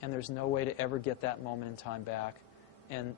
And there's no way to ever get that moment in time back. And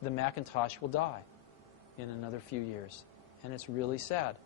the Macintosh will die in another few years. And it's really sad.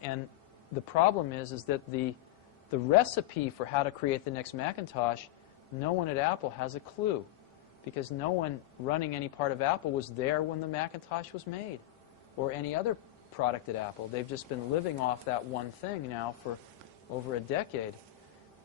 And the problem is that the recipe for how to create the next Macintosh, no one at Apple has a clue. Because no one running any part of Apple was there when the Macintosh was made, or any other product at Apple. They've just been living off that one thing now for over a decade.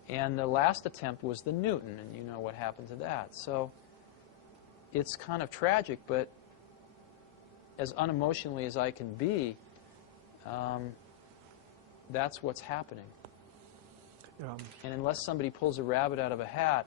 And the last attempt was the Newton, and you know what happened to that. So it's kind of tragic, but as unemotionally as I can be, that's what's happening. And unless somebody pulls a rabbit out of a hat,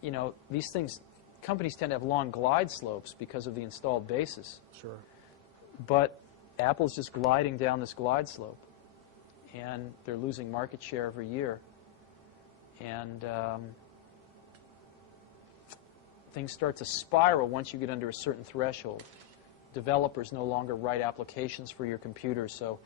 you know, these things, companies tend to have long glide slopes because of the installed bases. Sure. But Apple's just gliding down this glide slope, and they're losing market share every year. And things start to spiral once you get under a certain threshold. Developers no longer write applications for your computer, so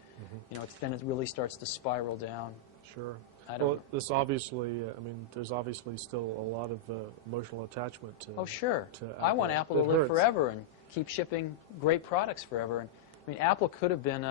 you know, then it really starts to spiral down. Sure. Well, this obviously, I mean, there's obviously still a lot of emotional attachment to. Oh, sure. To Apple. I want Apple to live forever and keep shipping great products forever. And I mean, Apple could have been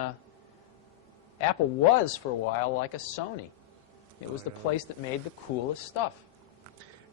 Apple was for a while like a Sony. It was the place that made the coolest stuff.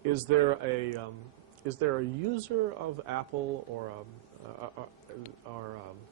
Is there a user of Apple or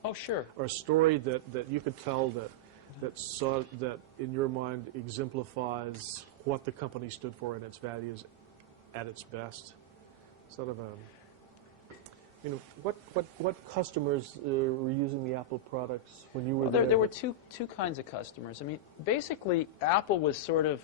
oh, sure. or a story that you could tell that in your mind exemplifies what the company stood for and its values at its best? Sort of you know, what customers were using the Apple products when you were there? There were two kinds of customers. I mean, basically, Apple was sort of,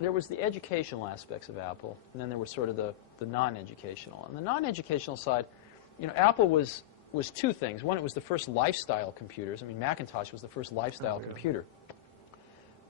there was the educational aspects of Apple, and then there was sort of the non-educational. On the non-educational side, you know, Apple was two things. One, it was the first lifestyle computers. I mean, Macintosh was the first lifestyle computer.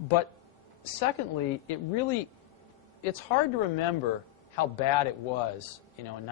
But secondly, it's hard to remember how bad it was, you know, in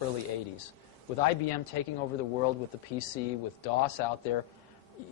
early 80s, with IBM taking over the world with the PC, with DOS out there.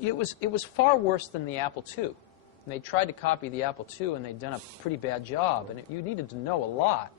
It was far worse than the Apple II. And they tried to copy the Apple II, and they'd done a pretty bad job, and you needed to know a lot.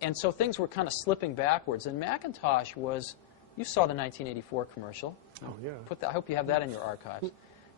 And so things were kind of slipping backwards. And Macintosh was, you saw the 1984 commercial. Oh, yeah. I hope you have that in your archives.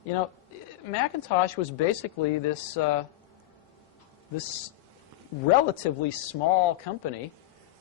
You know, Macintosh was basically this relatively small company,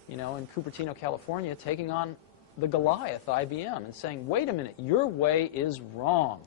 you know, in Cupertino, California, taking on the Goliath, IBM, and saying, wait a minute, your way is wrong.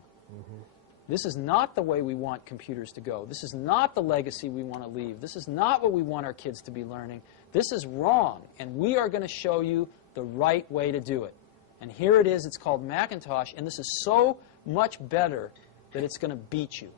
This is not the way we want computers to go. This is not the legacy we want to leave. This is not what we want our kids to be learning. This is wrong, and we are going to show you the right way to do it. And here it is. It's called Macintosh, and this is so much better that it's going to beat you.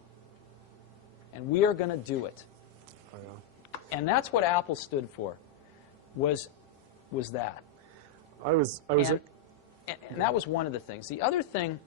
And we are going to do it. Oh, yeah. And that's what Apple stood for, was that. And that was one of the things. The other thing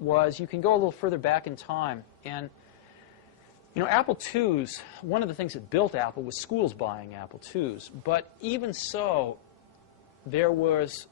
was, you can go a little further back in time, and you know, Apple IIs, one of the things that built Apple was schools buying Apple IIs. But even so, there was,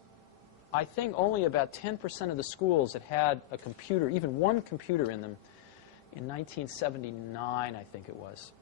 I think, only about 10% of the schools that had a computer, even one computer in them, in 1979, I think it was.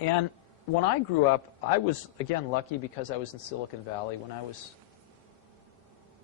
And when I grew up, I was, again, lucky because I was in Silicon Valley. When I was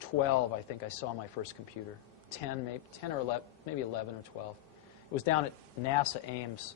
12, I think I saw my first computer. 10 or 11, maybe 11 or 12. It was down at NASA Ames.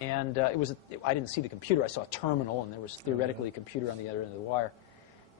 And I didn't see the computer. I saw a terminal, and there was theoretically a computer on the other end of the wire.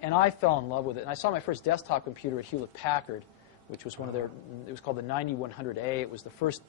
And I fell in love with it. And I saw my first desktop computer at Hewlett-Packard, which was one of their, it was called the 9100A. It was the first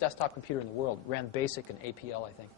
desktop computer in the world. Ran BASIC and APL, I think.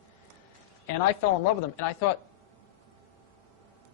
And I fell in love with them. And I thought,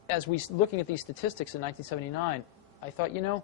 as we looking at these statistics in 1979, I thought, you know,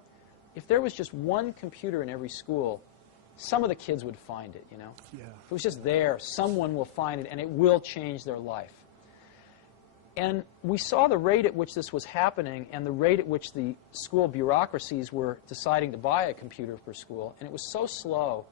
if there was just one computer in every school, some of the kids would find it, you know. Yeah. If it was just there, someone will find it, and it will change their life. And we saw the rate at which this was happening and the rate at which the school bureaucracies were deciding to buy a computer per school. And it was so slow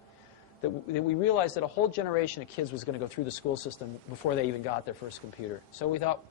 that we realized that a whole generation of kids was going to go through the school system before they even got their first computer. So we thought,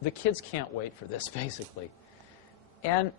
the kids can't wait for this, basically. And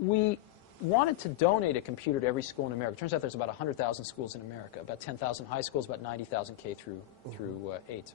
we wanted to donate a computer to every school in America. It turns out there's about 100,000 schools in America, about 10,000 high schools, about 90,000 K through 8.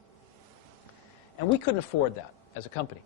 And we couldn't afford that as a company.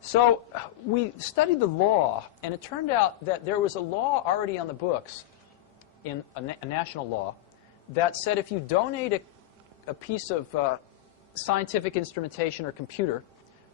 So we studied the law, and it turned out that there was a law already on the books, in a national law, that said if you donate a piece of scientific instrumentation or computer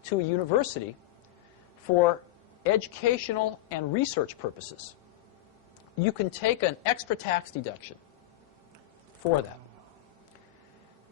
to a university for educational and research purposes, you can take an extra tax deduction for that.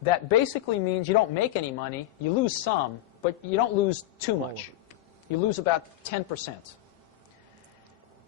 That basically means you don't make any money, you lose some, but you don't lose too much. You lose about 10%.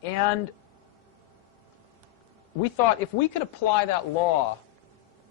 And we thought if we could apply that law,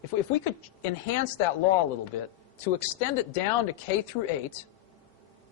if we could enhance that law a little bit to extend it down to K through 8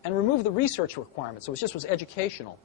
and remove the research requirements, so it just was educational,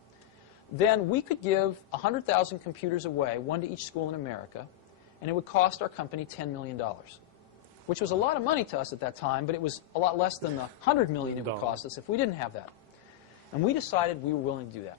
then we could give 100,000 computers away, one to each school in America, and it would cost our company $10 million. Which was a lot of money to us at that time, but it was a lot less than the $100 million it would cost us if we didn't have that. And we decided we were willing to do that.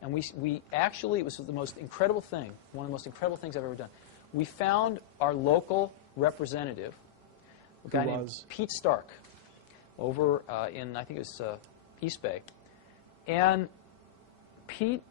And we actually, it was the most incredible thing, one of the most incredible things I've ever done. We found our local representative, a guy named Pete Stark, over in, I think it was East Bay. And Pete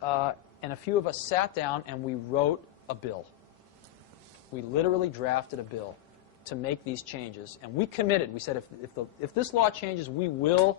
and a few of us sat down and we wrote a bill. We literally drafted a bill to make these changes. And we committed. We said if this law changes, we will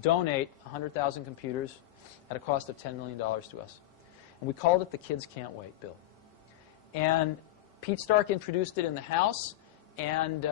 donate 100,000 computers at a cost of $10 million to us. And we called it the Kids Can't Wait bill. And Pete Stark introduced it in the House, and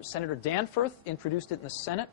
Senator Danforth introduced it in the Senate.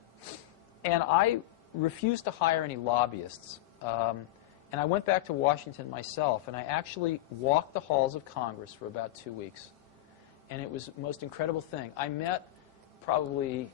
And I refused to hire any lobbyists. And I went back to Washington myself, and I actually walked the halls of Congress for about 2 weeks. And it was the most incredible thing. I met probably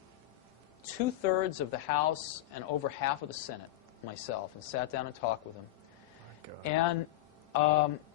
2/3 of the House and over half of the Senate myself and sat down and talked with them. And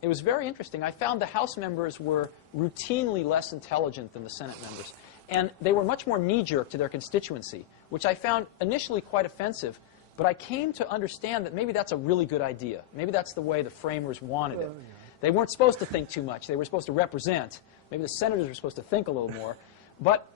it was very interesting. I found the House members were routinely less intelligent than the Senate members. And they were much more knee-jerk to their constituency, which I found initially quite offensive. But I came to understand that maybe that's a really good idea. Maybe that's the way the framers wanted it. They weren't supposed to think too much. They were supposed to represent. Maybe the senators were supposed to think a little more. But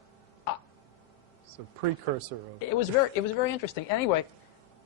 it's a precursor of it was very interesting. Anyway,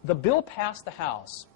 the bill passed the House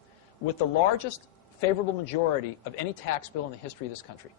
with the largest favorable majority of any tax bill in the history of this country.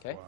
Okay? Wow.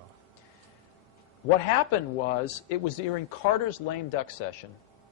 What happened was, it was during Carter's lame duck session,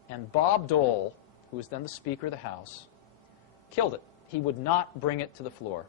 and Bob Dole, who was then the Speaker of the House, killed it. He would not bring it to the floor.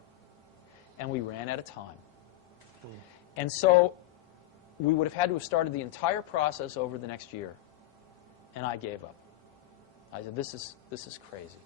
And we ran out of time. And so we would have had to have started the entire process over the next year. And I gave up. I said, this is crazy.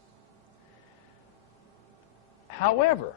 However,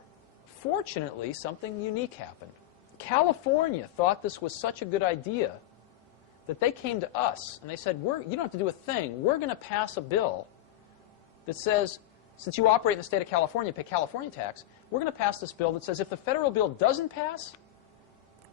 fortunately, something unique happened. California thought this was such a good idea that they came to us and they said, you don't have to do a thing. We're going to pass a bill that says, since you operate in the state of California, pay California tax, we're going to pass this bill that says if the federal bill doesn't pass,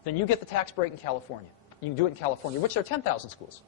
then you get the tax break in California. You can do it in California, which there are 10,000 schools.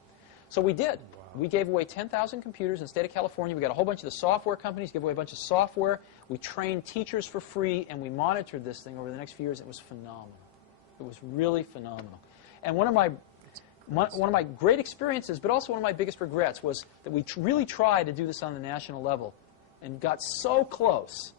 So we did. Wow. We gave away 10,000 computers in the state of California. We got a whole bunch of the software companies, gave away a bunch of software. We trained teachers for free, and we monitored this thing over the next few years. It was phenomenal. It was really phenomenal. And one of my great experiences, but also one of my biggest regrets, was that we really tried to do this on the national level and got so close.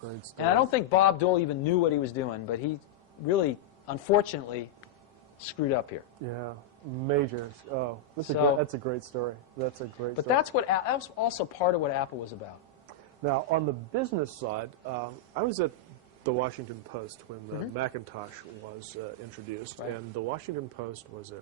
Great stuff. And I don't think Bob Dole even knew what he was doing, but he really, unfortunately, screwed up here. Yeah. Major. Oh, that's a great story. That's a great But story. that was also part of what Apple was about. Now, on the business side, I was at the Washington Post when the Macintosh was introduced, Right. and the Washington Post was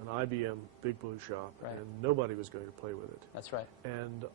an IBM Big Blue shop, Right. and nobody was going to play with it. That's right. And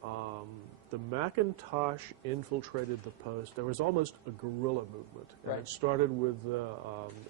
the Macintosh infiltrated the Post. There was almost a guerrilla movement. And Right. it started with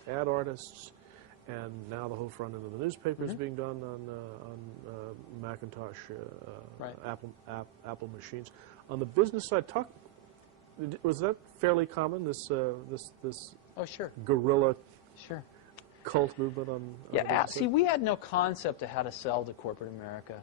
ad artists, and now the whole front end of the newspaper is being done on Macintosh Right. Apple machines. On the business side, was that fairly common? This Oh, sure. guerrilla Sure. cult movement on the business See, we had no concept of how to sell to corporate America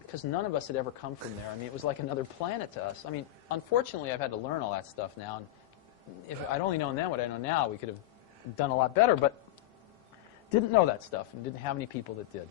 because none of us had ever come from there. I mean, it was like another planet to us. I mean, unfortunately, I've had to learn all that stuff now. And if I'd only known then what I know now, we could have done a lot better, but didn't know that stuff and didn't have any people that did.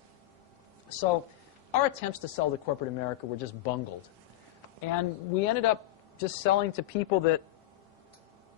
So our attempts to sell to corporate America were just bungled. And we ended up just selling to people that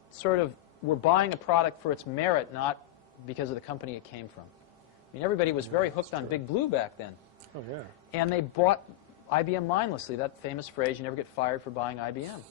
sort of were buying a product for its merit, not because of the company it came from. I mean, everybody was very hooked on Big Blue back then. Oh, yeah. And they bought IBM mindlessly, that famous phrase, you never get fired for buying IBM.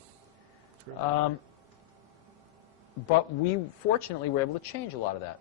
But we, fortunately, were able to change a lot of that.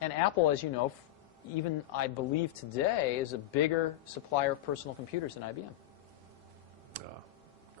And Apple, as you know, even I believe today, is a bigger supplier of personal computers than IBM.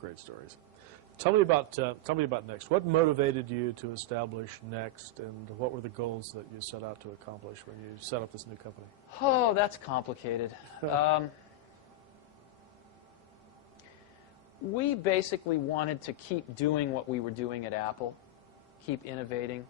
Great stories. Tell me about Next. What motivated you to establish Next, and what were the goals that you set out to accomplish when you set up this new company? Oh, that's complicated. We basically wanted to keep doing what we were doing at Apple, keep innovating,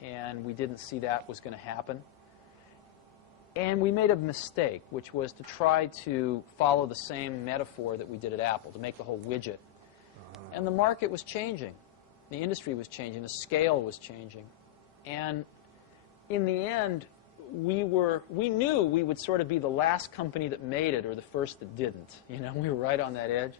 and we didn't see that was going to happen. And we made a mistake, which was to try to follow the same metaphor that we did at Apple, to make the whole widget. And the market was changing. The industry was changing. The scale was changing. And in the end, we knew we would sort of be the last company that made it or the first that didn't. You know, we were right on that edge.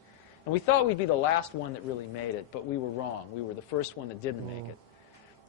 And we thought we'd be the last one that really made it, but we were wrong. We were the first one that didn't make it.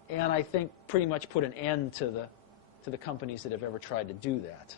And I think pretty much put an end to the companies that have ever tried to do that.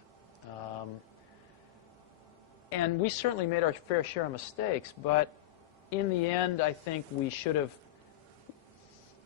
And we certainly made our fair share of mistakes, but in the end, I think we should have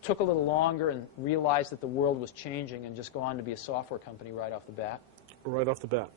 took a little longer and realized that the world was changing and just go on to be a software company right off the bat. Right off the bat.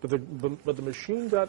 But the machine got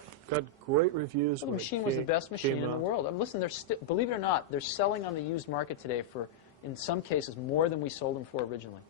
great reviews. Well, the machine was the best machine in the world. I mean, listen, believe it or not, they're selling on the used market today for, in some cases, more than we sold them for originally.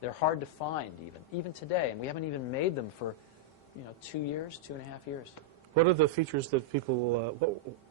They're hard to find even today, and we haven't even made them for, 2 years, 2.5 years. What are the features that people,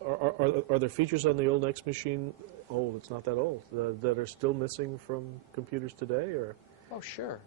are there features on the old Next machine, old, it's not that old, that are still missing from computers today? Or? Oh, sure.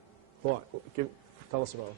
What? Tell us about it.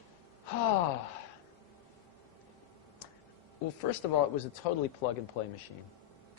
Well, first of all, it was a totally plug-and-play machine.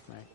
Right?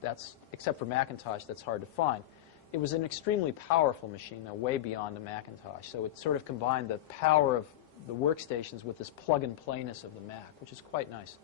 That's, except for Macintosh, that's hard to find. It was an extremely powerful machine, though, way beyond the Macintosh. So it sort of combined the power of the workstations with this plug-and-playness of the Mac, which is quite nice.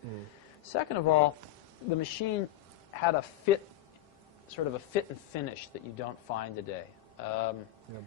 Second of all, the machine had a sort of a fit and finish that you don't find today.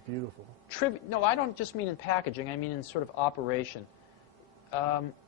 Beautiful. No, I don't just mean in packaging. I mean in sort of operation.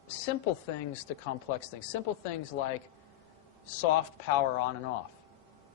Simple things to complex things. Simple things like soft power on and off.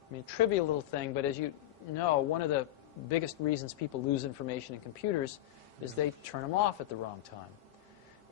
I mean, trivial little thing, but as you know, one of the biggest reasons people lose information in computers is they turn them off at the wrong time.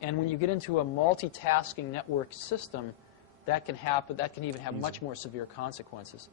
And when you get into a multitasking network system, that can happen. That can even have much more severe consequences.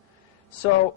So,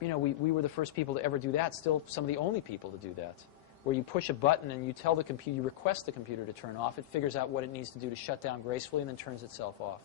we were the first people to ever do that, still some of the only people to do that, where you push a button and you tell the computer, you request the computer to turn off. It figures out what it needs to do to shut down gracefully and then turns itself off.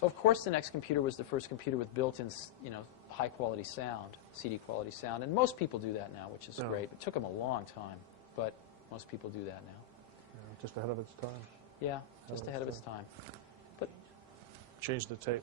Of course, the Next computer was the first computer with built-in, high-quality sound, CD-quality sound, and most people do that now, which is great. It took them a long time, but most people do that now. Yeah, just ahead of its time. Yeah, just ahead of its time. But change the tape.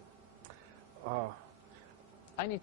I need.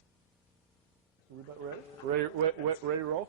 Ready to roll?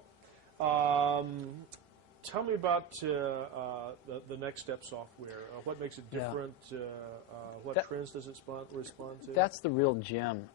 Tell me about the Next Step software. What makes it different? What trends does it respond to? That's the real gem.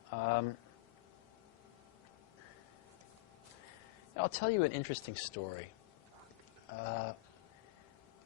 I'll tell you an interesting story.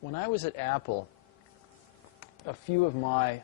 When I was at Apple, a few of my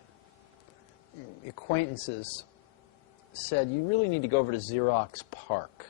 acquaintances said, you really need to go over to Xerox PARC,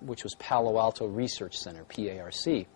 which was Palo Alto Research Center, PARC,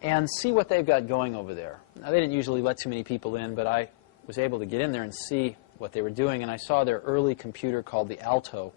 and see what they've got going over there. Now, they didn't usually let too many people in, but I was able to get in there and see what they were doing, and I saw their early computer called the Alto,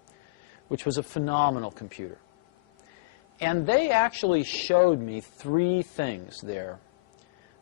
which was a phenomenal computer. And they actually showed me 3 things there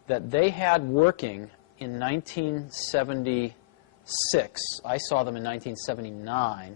that they had working in 1976. I saw them in 1979.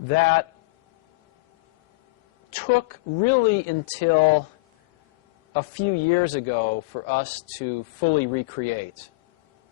That took really until a few years ago for us to fully recreate,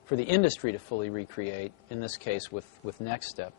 for the industry to fully recreate, in this case with NextStep.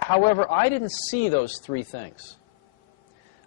However, I didn't see those 3 things.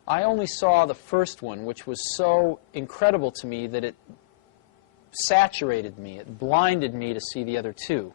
I only saw the first one, which was so incredible to me that it saturated me. It blinded me to see the other 2.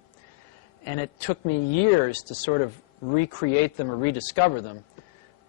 And it took me years to sort of recreate them or rediscover them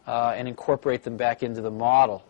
and incorporate them back into the model.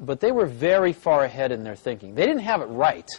But they were very far ahead in their thinking. They didn't have it right.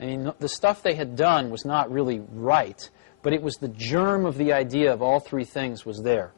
I mean, the stuff they had done was not really right, but it was the germ of the idea of all 3 things was there.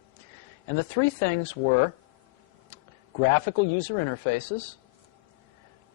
And the 3 things were graphical user interfaces,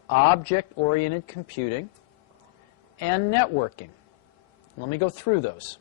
object-oriented computing, and networking. Let me go through those.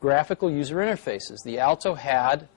Graphical user interfaces. The Alto had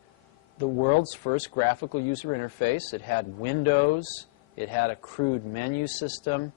the world's first graphical user interface. It had windows. It had a crude menu system.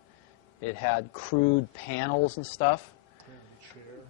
It had crude panels and stuff.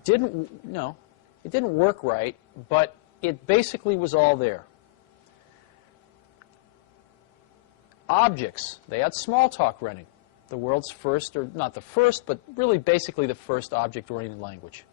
It didn't work right, but it basically was all there. Objects. They had Smalltalk running. The world's first, or not the first, but really basically the first object-oriented language.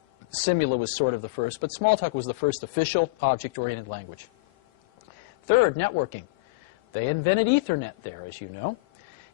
Simula was sort of the first, but Smalltalk was the first official object-oriented language. Third, networking. They invented Ethernet there, as you know,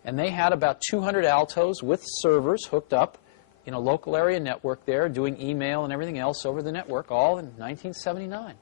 and they had about 200 Altos with servers hooked up in a local area network there, doing email and everything else over the network, all in 1979.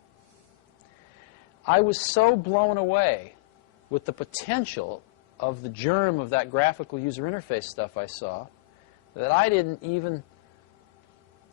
I was so blown away with the potential of the germ of that graphical user interface stuff I saw that I didn't even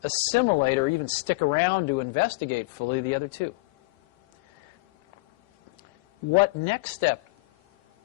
assimilate or even stick around to investigate fully the other 2. What NextStep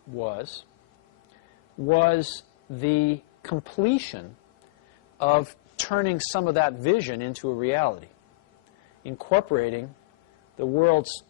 was the completion of turning some of that vision into a reality, incorporating the world's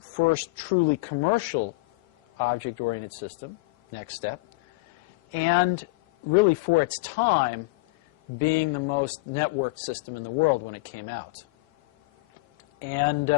first truly commercial object-oriented system, NextStep, and really for its time being the most networked system in the world when it came out. And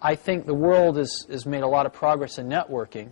I think the world has made a lot of progress in networking,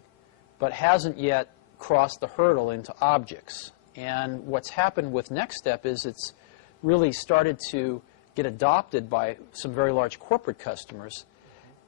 but hasn't yet crossed the hurdle into objects. And what's happened with NextStep is it's really started to get adopted by some very large corporate customers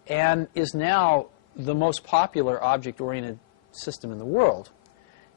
and is now the most popular object-oriented system in the world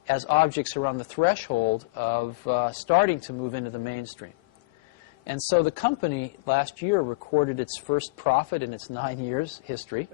as objects are on the threshold of starting to move into the mainstream. And so the company last year recorded its first profit in its 9 years history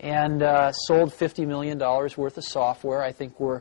and sold $50 million worth of software. I think we're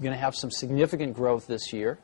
going to have some significant growth this year.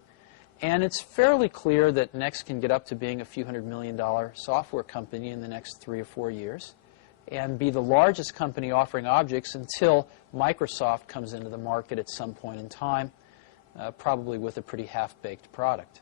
And it's fairly clear that Next can get up to being a few $100 million software company in the next 3 or 4 years and be the largest company offering objects until Microsoft comes into the market at some point in time, probably with a pretty half-baked product.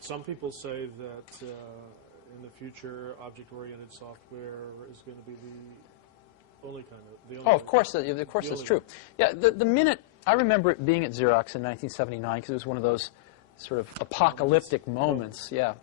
Some people say that in the future, object-oriented software is going to be the only kind of... The only of course that's true. Yeah, the minute... I remember it being at Xerox in 1979 because it was one of those sort of apocalyptic moments. Yeah.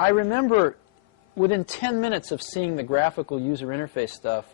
I remember within 10 minutes of seeing the graphical user interface stuff,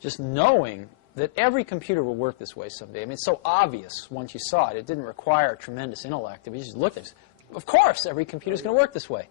just knowing that every computer will work this way someday. I mean, it's so obvious once you saw it. It didn't require tremendous intellect. You just looked at it. Of course, every computer is going to work this way.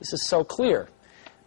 This is so clear.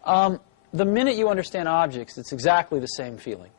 The minute you understand objects, it's exactly the same feeling.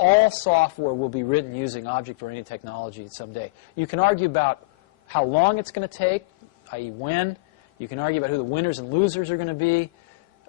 All software will be written using object-oriented technology someday. You can argue about how long it's going to take, i.e. when. You can argue about who the winners and losers are going to be,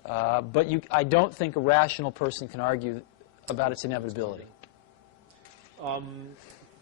but I don't think a rational person can argue about its inevitability.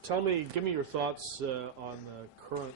Give me your thoughts on the current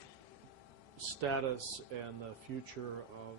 status and the future of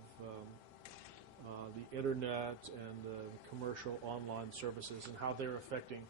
the Internet and the commercial online services and how they're affecting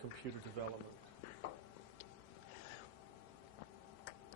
computer development.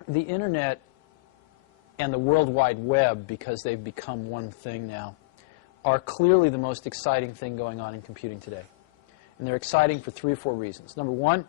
The Internet and the World Wide Web, because they've become one thing now, are clearly the most exciting thing going on in computing today. And they're exciting for 3 or 4 reasons. Number one,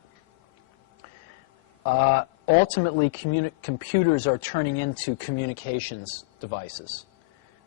ultimately computers are turning into communications devices.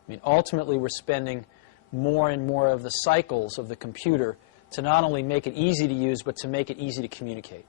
I mean, ultimately we're spending more and more of the cycles of the computer to not only make it easy to use, but to make it easy to communicate.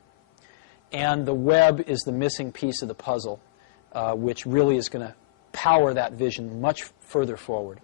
And the web is the missing piece of the puzzle, which really is going to power that vision much further forward.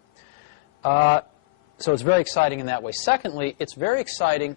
So it's very exciting in that way. Secondly, it's very exciting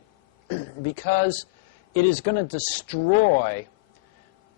because it is going to destroy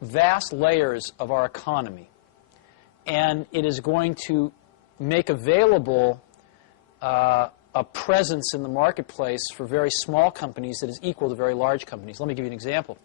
vast layers of our economy. And it is going to make available a presence in the marketplace for very small companies that is equal to very large companies. Let me give you an example.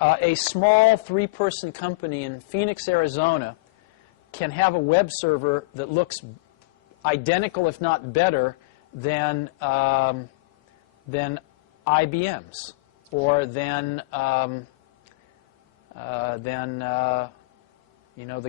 A small 3-person company in Phoenix, Arizona can have a web server that looks identical, if not better, than IBM's or than the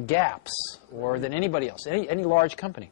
Gaps or than anybody else, any large company.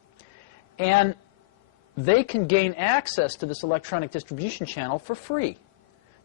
And they can gain access to this electronic distribution channel for free.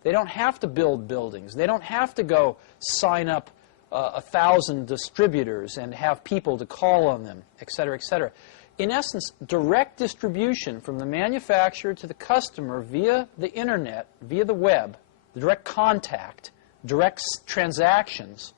They don't have to build buildings. They don't have to go sign up 1,000 distributors and have people to call on them, et cetera, et cetera. In essence, direct distribution from the manufacturer to the customer via the Internet, via the web, the direct contact, direct transactions,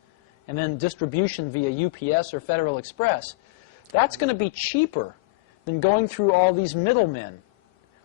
and then distribution via UPS or Federal Express, that's going to be cheaper than going through all these middlemen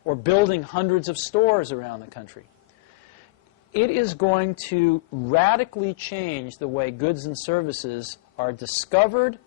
or building hundreds of stores around the country. It is going to radically change the way goods and services are discovered,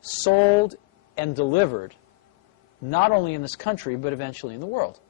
sold, and delivered, not only in this country, but eventually in the world.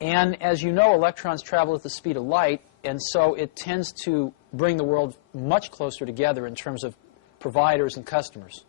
And as you know, electrons travel at the speed of light, and so it tends to bring the world much closer together in terms of providers and customers.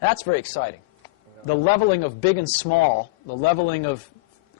That's very exciting. The leveling of big and small, the leveling of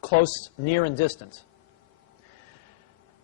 close, near, and distant.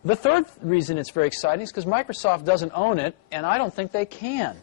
The third reason it's very exciting is because Microsoft doesn't own it, and I don't think they can.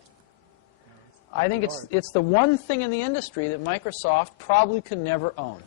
I think it's the one thing in the industry that Microsoft probably could never own.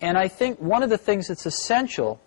And I think one of the things that's essential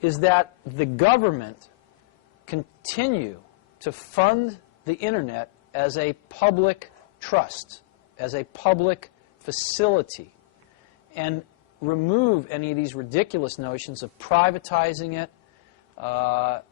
is that the government continue to fund the Internet as a public trust, as a public facility, and remove any of these ridiculous notions of privatizing it that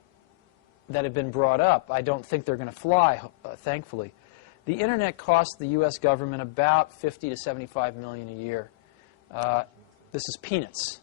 have been brought up. I don't think they're going to fly, thankfully. The Internet costs the U.S. government about $50 to $75 million a year. This is peanuts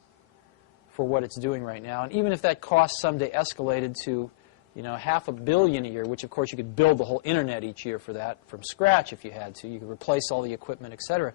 for what it's doing right now. And even if that cost someday escalated to, $500 million a year, which of course you could build the whole Internet each year for that from scratch if you had to. You could replace all the equipment, etc.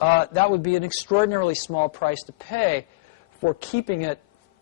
That would be an extraordinarily small price to pay for keeping it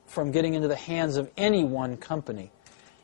from getting into the hands of any one company,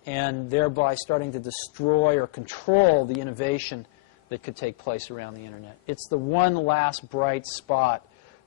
and thereby starting to destroy or control the innovation that could take place around the Internet. It's the one last bright spot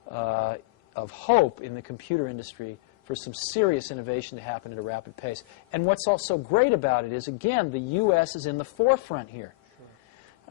of hope in the computer industry for some serious innovation to happen at a rapid pace. And what's also great about it is, again, the U.S. is in the forefront here.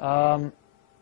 Sure.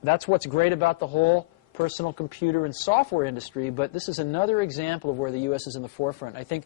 That's what's great about the whole personal computer and software industry, but this is another example of where the U.S. is in the forefront. I think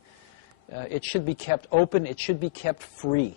it should be kept open. It should be kept free.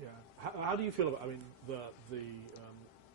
Yeah. How do you feel about? I mean, the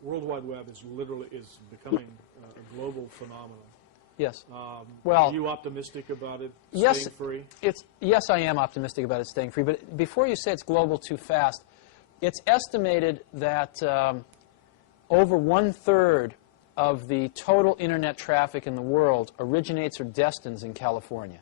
World Wide Web is becoming a global phenomenon. Yes. Well, are you optimistic about it staying free? Yes, I am optimistic about it staying free. But before you say it's global too fast, it's estimated that over 1/3 of the total Internet traffic in the world originates or destines in California.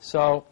So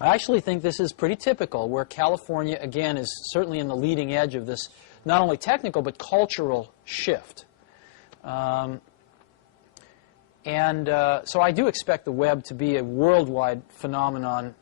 I actually think this is pretty typical, where California, again, is certainly in the leading edge of this not only technical but cultural shift. So I do expect the web to be a worldwide phenomenon,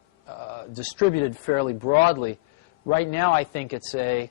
distributed fairly broadly. Right now, I think it's a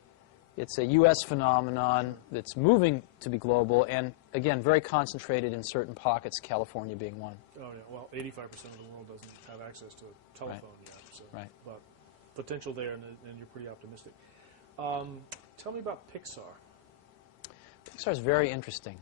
U.S. phenomenon that's moving to be global, and again, very concentrated in certain pockets, California being one. Oh yeah, well, 85% of the world doesn't have access to a telephone yet, so, but potential there, and you're pretty optimistic. Tell me about Pixar. Pixar is very interesting.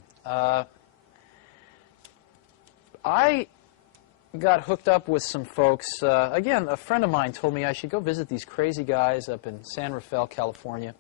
I got hooked up with some folks. Again, a friend of mine told me I should go visit these crazy guys up in San Rafael, California,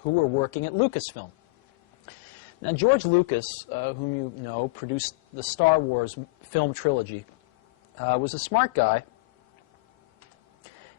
who were working at Lucasfilm. Now, George Lucas, whom you know, produced the Star Wars film trilogy, was a smart guy.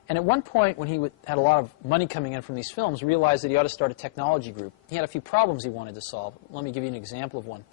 And at one point, when he had a lot of money coming in from these films, realized that he ought to start a technology group. He had a few problems he wanted to solve. Let me give you an example of one.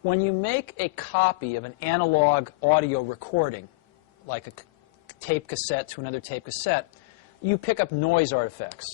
When you make a copy of an analog audio recording, like a tape cassette to another tape cassette, you pick up noise artifacts.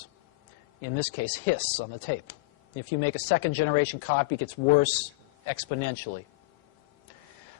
In this case, hiss on the tape. If you make a second-generation copy, it gets worse exponentially.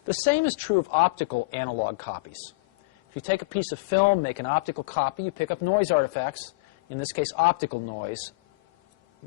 The same is true of optical analog copies. If you take a piece of film, make an optical copy, you pick up noise artifacts, in this case optical noise,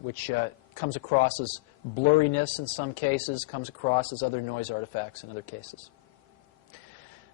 which comes across as blurriness in some cases, comes across as other noise artifacts in other cases.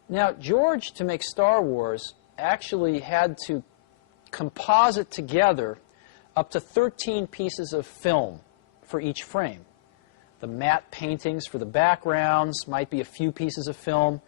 Now, George, to make Star Wars, actually had to composite together up to 13 pieces of film for each frame. The matte paintings for the backgrounds might be a few pieces of film.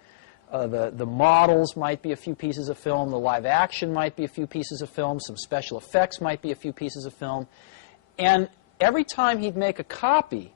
The models might be a few pieces of film. The live action might be a few pieces of film. Some special effects might be a few pieces of film. And every time he'd make a copy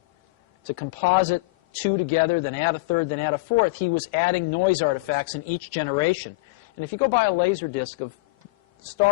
to composite two together, then add a third, then add a fourth, he was adding noise artifacts in each generation. And if you go buy a Laserdisc of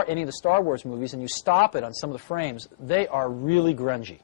any of the Star Wars movies and you stop it on some of the frames, they are really grungy,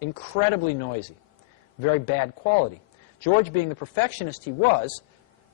incredibly noisy, very bad quality. George, being the perfectionist he was,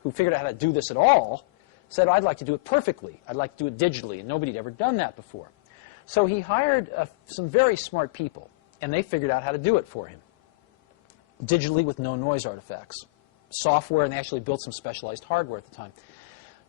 who figured out how to do this at all, said, I'd like to do it perfectly. I'd like to do it digitally, and nobody had ever done that before. So he hired some very smart people, and they figured out how to do it for him, digitally with no noise artifacts. Software, and they actually built some specialized hardware at the time.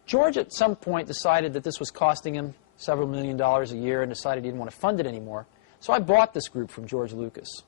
George, at some point, decided that this was costing him several $1 million a year and decided he didn't want to fund it anymore. So I bought this group from George Lucas,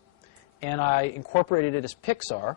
and I incorporated it as Pixar,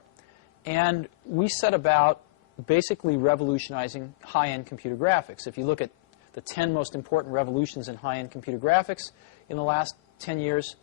and we set about basically revolutionizing high-end computer graphics. If you look at the 10 most important revolutions in high-end computer graphics, in the last 10 years,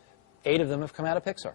8 of them have come out of Pixar.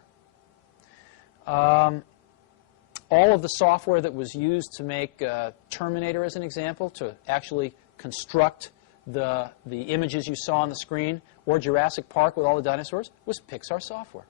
All of the software that was used to make Terminator, as an example, to actually construct the images you saw on the screen, or Jurassic Park with all the dinosaurs, was Pixar software.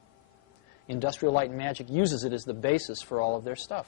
Industrial Light and Magic uses it as the basis for all of their stuff.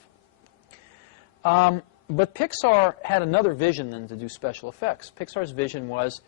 But Pixar had another vision than to do special effects. Pixar's vision was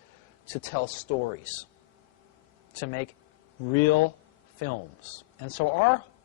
to tell stories, to make real films. And so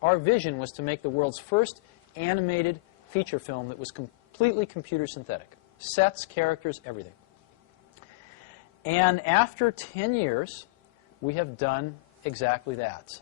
our vision was to make the world's first animated feature film that was completely computer synthetic. Sets, characters, everything. And after 10 years, we have done exactly that.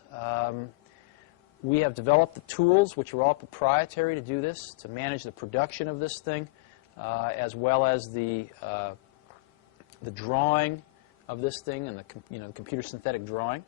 We have developed the tools, which are all proprietary, to do this, to manage the production of this thing, as well as the drawing of this thing and the computer synthetic drawing.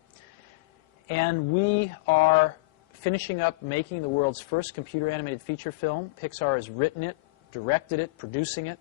And we are finishing up making the world's first computer animated feature film. Pixar has written it, directed it, producing it,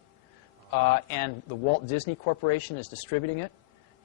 and the Walt Disney Corporation is distributing it.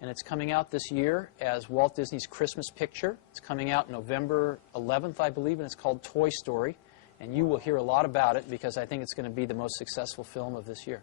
And it's coming out this year as Walt Disney's Christmas picture. It's coming out November 11th, I believe, and it's called Toy Story. And you will hear a lot about it because I think it's going to be the most successful film of this year.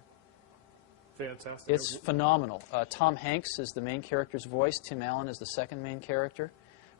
Fantastic. It's phenomenal. Tom Hanks is the main character's voice. Tim Allen is the second main character.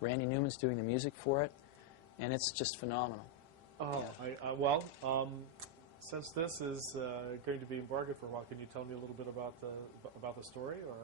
Randy Newman's doing the music for it. And it's just phenomenal. Oh, yeah. Since this is going to be embargoed for a while, can you tell me a little bit about the story, or?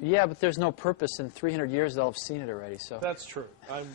Yeah, but there's no purpose. In 300 years, they'll have seen it already. So that's true. I'm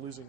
losing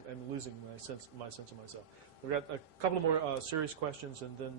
my sense of myself. We've got a couple more serious questions, and then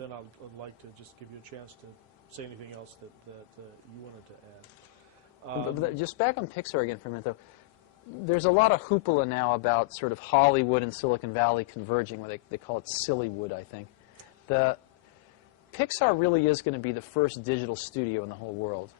I'd like to just give you a chance to say anything else that you wanted to add. Just back on Pixar again for a minute, though. There's a lot of hoopla now about sort of Hollywood and Silicon Valley converging, where they call it Sillywood, I think. Pixar really is going to be the first digital studio in the whole world,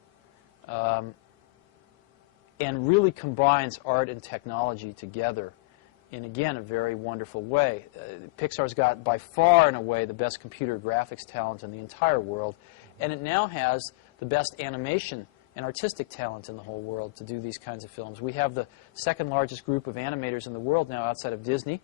and really combines art and technology together in, again, a very wonderful way. Pixar's got, by far and away, the best computer graphics talent in the entire world, and it now has the best animation and artistic talent in the whole world to do these kinds of films. We have the second largest group of animators in the world now outside of Disney.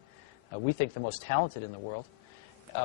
We think the most talented in the world,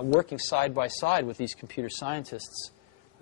working side by side with these computer scientists,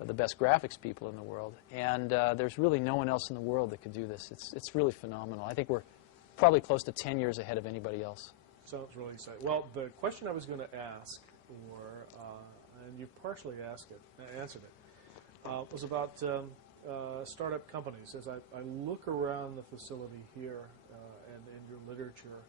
the best graphics people in the world. And there's really no one else in the world that could do this. It's really phenomenal. I think we're probably close to 10 years ahead of anybody else. Sounds really exciting. Well, the question I was going to ask, and you partially answered it, was about startup companies. As I look around the facility here and in your literature,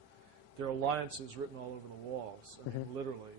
there are alliances written all over the walls. I mean, literally,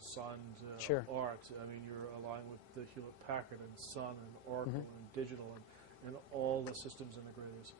Sun, Sure. Art. I mean, you're aligned with the Hewlett-Packard and Sun and Oracle and Digital and all the systems integrators.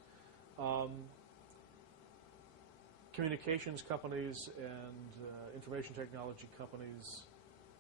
Communications companies and information technology companies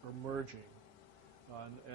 are merging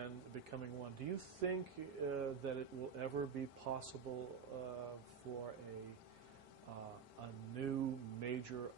and becoming one. Do you think that it will ever be possible for a new major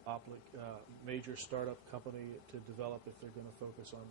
startup company to develop if they're going to focus on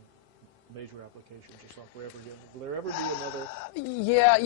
major applications or software ever again? Will there ever be another? Yeah,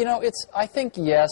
I think yes.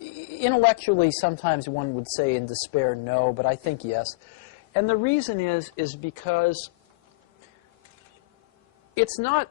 Intellectually, sometimes one would say in despair no, but I think yes. And the reason is because it's not,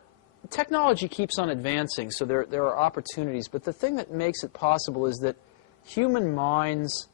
technology keeps on advancing, so there are opportunities, but the thing that makes it possible is that human minds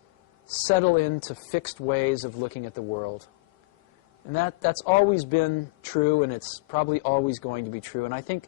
settle into fixed ways of looking at the world. And that's always been true, and it's probably always going to be true. And I think,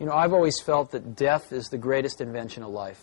I've always felt that death is the greatest invention of life.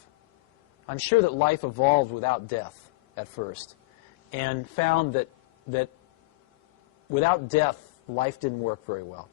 I'm sure that life evolved without death at first, and found that without death, life didn't work very well,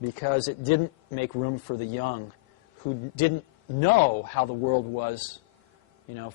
because it didn't make room for the young who didn't know how the world was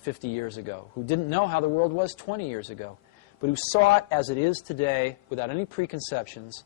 50 years ago, who didn't know how the world was 20 years ago, but who saw it as it is today without any preconceptions,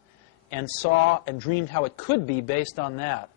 and saw and dreamed how it could be based on that,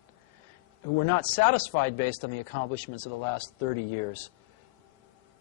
who were not satisfied based on the accomplishments of the last 30 years,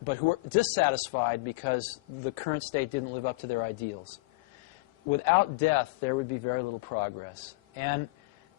but who were dissatisfied because the current state didn't live up to their ideals. Without death, there would be very little progress. And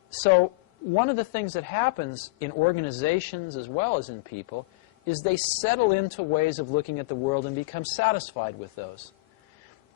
so one of the things that happens in organizations as well as in people is they settle into ways of looking at the world and become satisfied with those.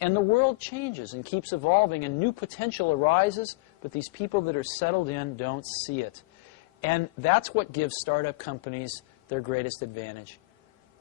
And the world changes and keeps evolving, and new potential arises, but these people that are settled in don't see it. And that's what gives startup companies their greatest advantage,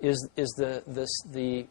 is the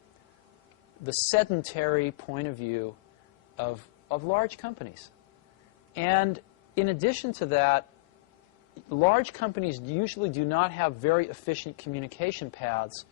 sedentary point of view of large companies. And in addition to that, large companies usually do not have very efficient communication paths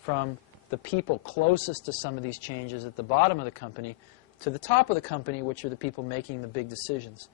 from the people closest to some of these changes at the bottom of the company to the top of the company, which are the people making the big decisions.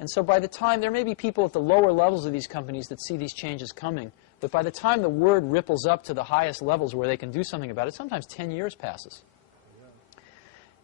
And so by the time, there may be people at the lower levels of these companies that see these changes coming, but by the time the word ripples up to the highest levels where they can do something about it, sometimes 10 years passes.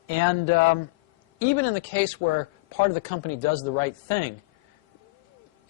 And even in the case where part of the company does the right thing,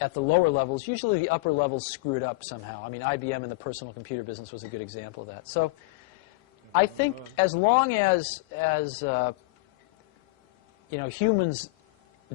at the lower levels, usually the upper levels screw it up somehow. I mean, IBM in the personal computer business was a good example of that. So I think as long as humans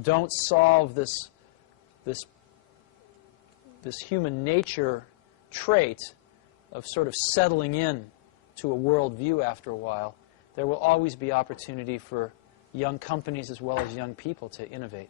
don't solve this human nature trait of sort of settling in to a worldview after a while, there will always be opportunity for young companies as well as young people to innovate,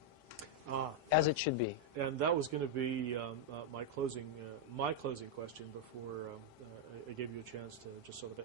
as it should be. And that was going to be my closing question before I gave you a chance to just sort of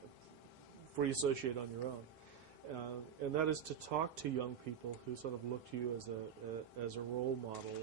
free associate on your own. And that is to talk to young people who sort of look to you as a role model.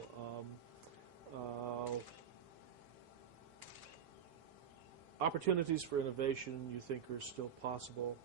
Opportunities for innovation you think are still possible.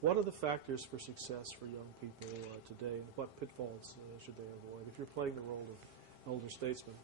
What are the factors for success for young people today, and what pitfalls should they avoid? If you're playing the role of elder statesman,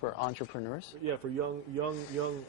For entrepreneurs? Yeah, for young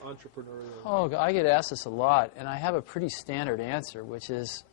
entrepreneurs. Oh, I get asked this a lot, and I have a pretty standard answer, which is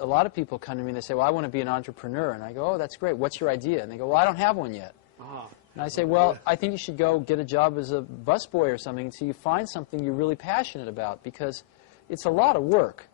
a lot of people come to me and they say, well, I want to be an entrepreneur. And I go, oh, that's great. What's your idea? And they go, well, I don't have one yet. And I say, well, I think you should go get a job as a busboy or something until you find something you're really passionate about, because it's a lot of work.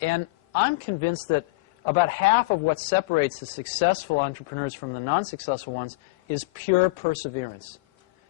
And I'm convinced that about half of what separates the successful entrepreneurs from the non-successful ones is pure perseverance.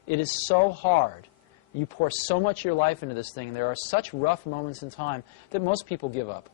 It is so hard. You pour so much of your life into this thing, and there are such rough moments in time that most people give up.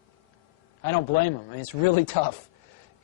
I don't blame them. I mean, it's really tough,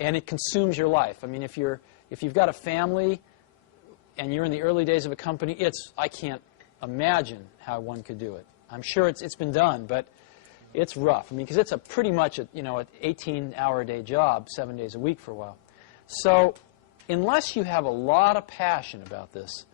and it consumes your life. I mean, if you've got a family and you're in the early days of a company, I can't imagine how one could do it. I'm sure it's been done, but it's rough. I mean, because it's pretty much an 18-hour-a-day job, 7 days a week for a while. So unless you have a lot of passion about this,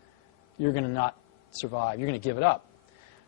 you're going to not survive. You're going to give it up.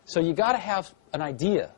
So you got to have an idea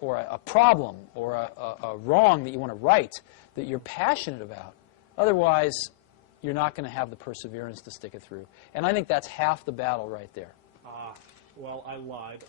or a problem or a wrong that you want to right that you're passionate about. Otherwise, you're not going to have the perseverance to stick it through. And I think that's half the battle right there. Well, I lied,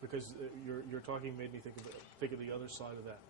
because your talking made me think of the other side of that.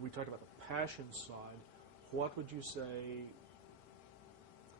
We talked about the passion side. What would you say?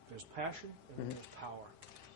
There's passion and there's power.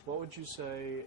What would you say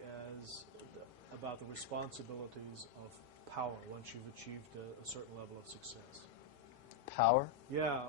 about the responsibilities of power once you've achieved a certain level of success? Power? Yeah.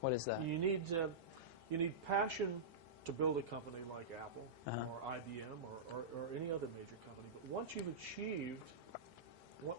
What is that? You need passion to build a company like Apple or IBM or any other major company. But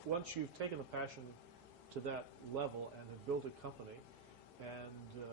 once you've taken the passion to that level and have built a company and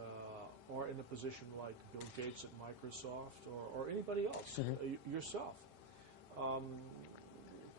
are in a position like Bill Gates at Microsoft or anybody else, yourself,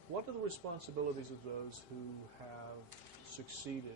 what are the responsibilities of those who have succeeded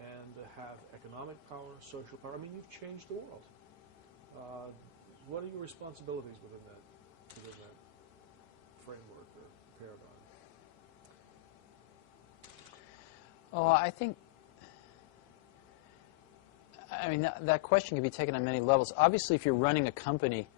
and have economic power, social power? I mean, you've changed the world. What are your responsibilities within that framework or paradigm? Oh, I mean, that question can be taken on many levels. Obviously, if you're running a company,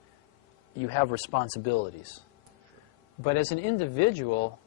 you have responsibilities. But as an individual,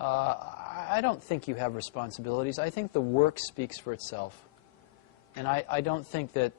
I don't think you have responsibilities. I think the work speaks for itself. And I don't think that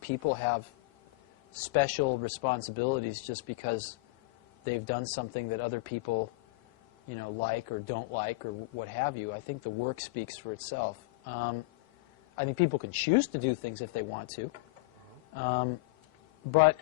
people have special responsibilities just because they've done something that other people, like or don't like or what have you. I think the work speaks for itself. I think people can choose to do things if they want to. But,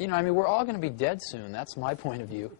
I mean, we're all going to be dead soon. That's my point of view.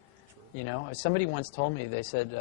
Somebody once told me, they said,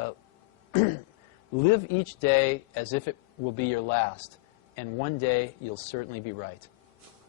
live each day as if it will be your last, and one day you'll certainly be right.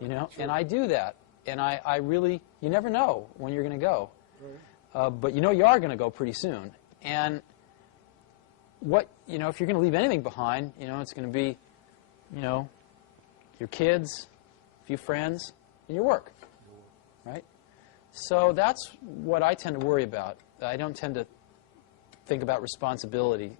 And I do that. And I really, you never know when you're going to go. But you are going to go pretty soon. And if you're going to leave anything behind, it's going to be, your kids, a few friends, and your work, right? So that's what I tend to worry about. I don't tend to think about responsibility.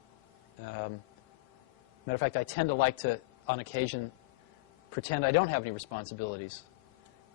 Matter of fact, I tend to like to, on occasion, pretend I don't have any responsibilities.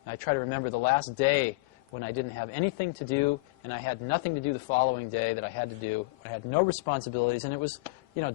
I try to remember the last day when I didn't have anything to do and I had nothing to do the following day that I had to do. I had no responsibilities, and it was,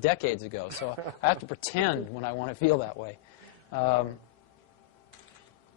decades ago. So I have to pretend when I want to feel that way.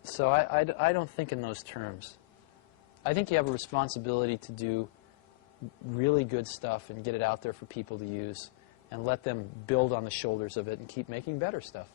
So I don't think in those terms. I think you have a responsibility to do really good stuff and get it out there for people to use and let them build on the shoulders of it and keep making better stuff.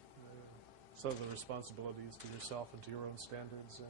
So the responsibilities to yourself and to your own standards and...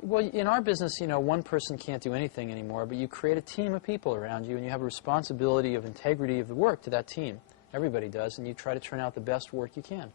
Well, in our business, one person can't do anything anymore, but you create a team of people around you, and you have a responsibility of integrity of the work to that team. Everybody does, and you try to turn out the best work you can.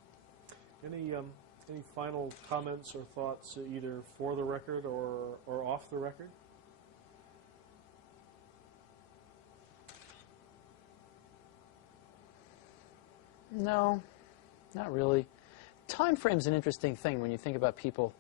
Any final comments or thoughts, either for the record or off the record? No, not really. Time frame's an interesting thing when you think about people,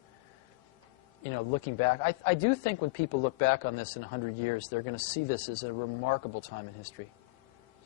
looking back. I do think when people look back on this in 100 years, they're going to see this as a remarkable time in history.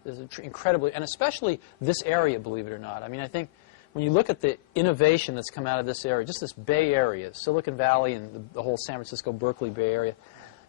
It's incredibly, and especially this area, believe it or not. I mean, I think when you look at the innovation that's come out of this area, just this Bay Area, Silicon Valley and the whole San Francisco, Berkeley Bay Area,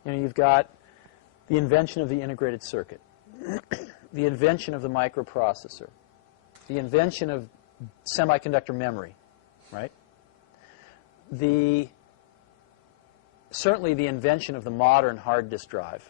you've got the invention of the integrated circuit, the invention of the microprocessor, the invention of semiconductor memory, right? Certainly the invention of the modern hard disk drive,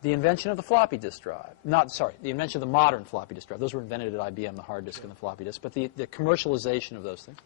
the invention of the floppy disk drive. The invention of the modern floppy disk drive. Those were invented at IBM, the hard disk and the floppy disk. But the commercialization of those things.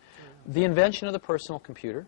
The invention of the personal computer.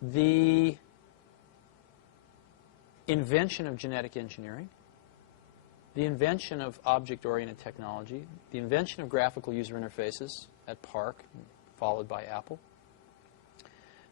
The invention of genetic engineering. The invention of object-oriented technology. The invention of graphical user interfaces at PARC, followed by Apple.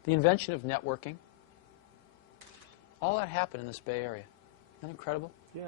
The invention of networking. All that happened in this Bay Area. Isn't that incredible? Yeah.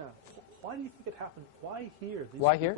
Why do you think it happened? Why here? Why here?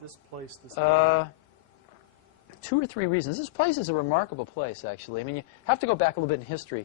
This place, this 2 or 3 reasons. This place is a remarkable place, actually. I mean, you have to go back a little bit in history.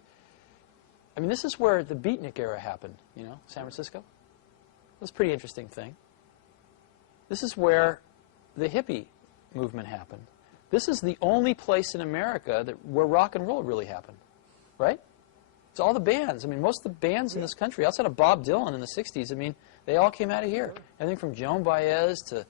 I mean, this is where the beatnik era happened, San Francisco. That's a pretty interesting thing. This is where the hippie movement happened. This is the only place in America where rock and roll really happened, right? It's all the bands. I mean, most of the bands in this country, outside of Bob Dylan in the 60s, I mean, they all came out of here. Everything from Joan Baez to,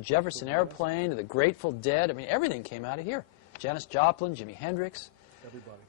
Jefferson Airplane to the Grateful Dead. I mean, everything came out of here. Janis Joplin, Jimi Hendrix.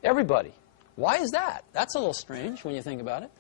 Everybody. Why is that? That's a little strange when you think about it.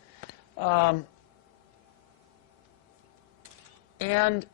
And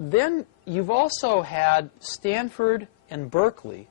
then you've also had Stanford and Berkeley,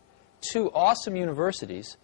2 awesome universities,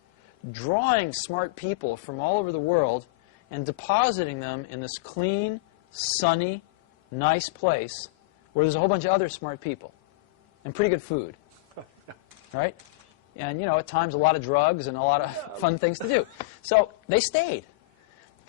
drawing smart people from all over the world and depositing them in this clean, sunny, nice place where there's a whole bunch of other smart people and pretty good food, right? And, at times a lot of drugs and a lot of fun things to do. So they stayed.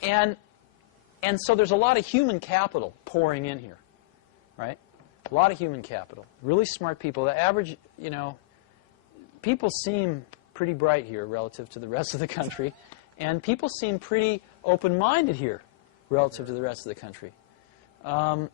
And so there's a lot of human capital pouring in here, right? A lot of human capital. Really smart people. The average, people seem pretty bright here relative to the rest of the country, and people seem pretty open-minded here relative to the rest of the country. And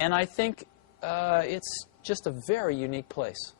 I think it's just a very unique place.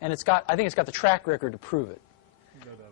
And I think it's got the track record to prove it.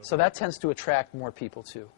So that tends to attract more people, too.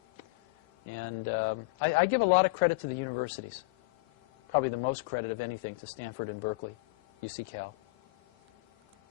And I give a lot of credit to the universities. Probably the most credit of anything to Stanford and Berkeley, UC Cal.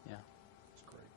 Yeah. That's great.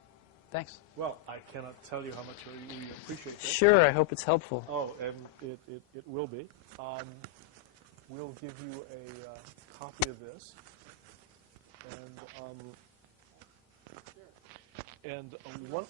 Thanks. Well, I cannot tell you how much we appreciate this. Sure, I hope it's helpful. Oh, and it will be. We'll give you a copy of this. And one.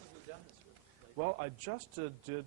Well, I just did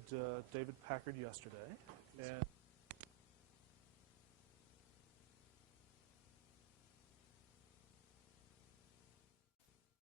David Packard yesterday, and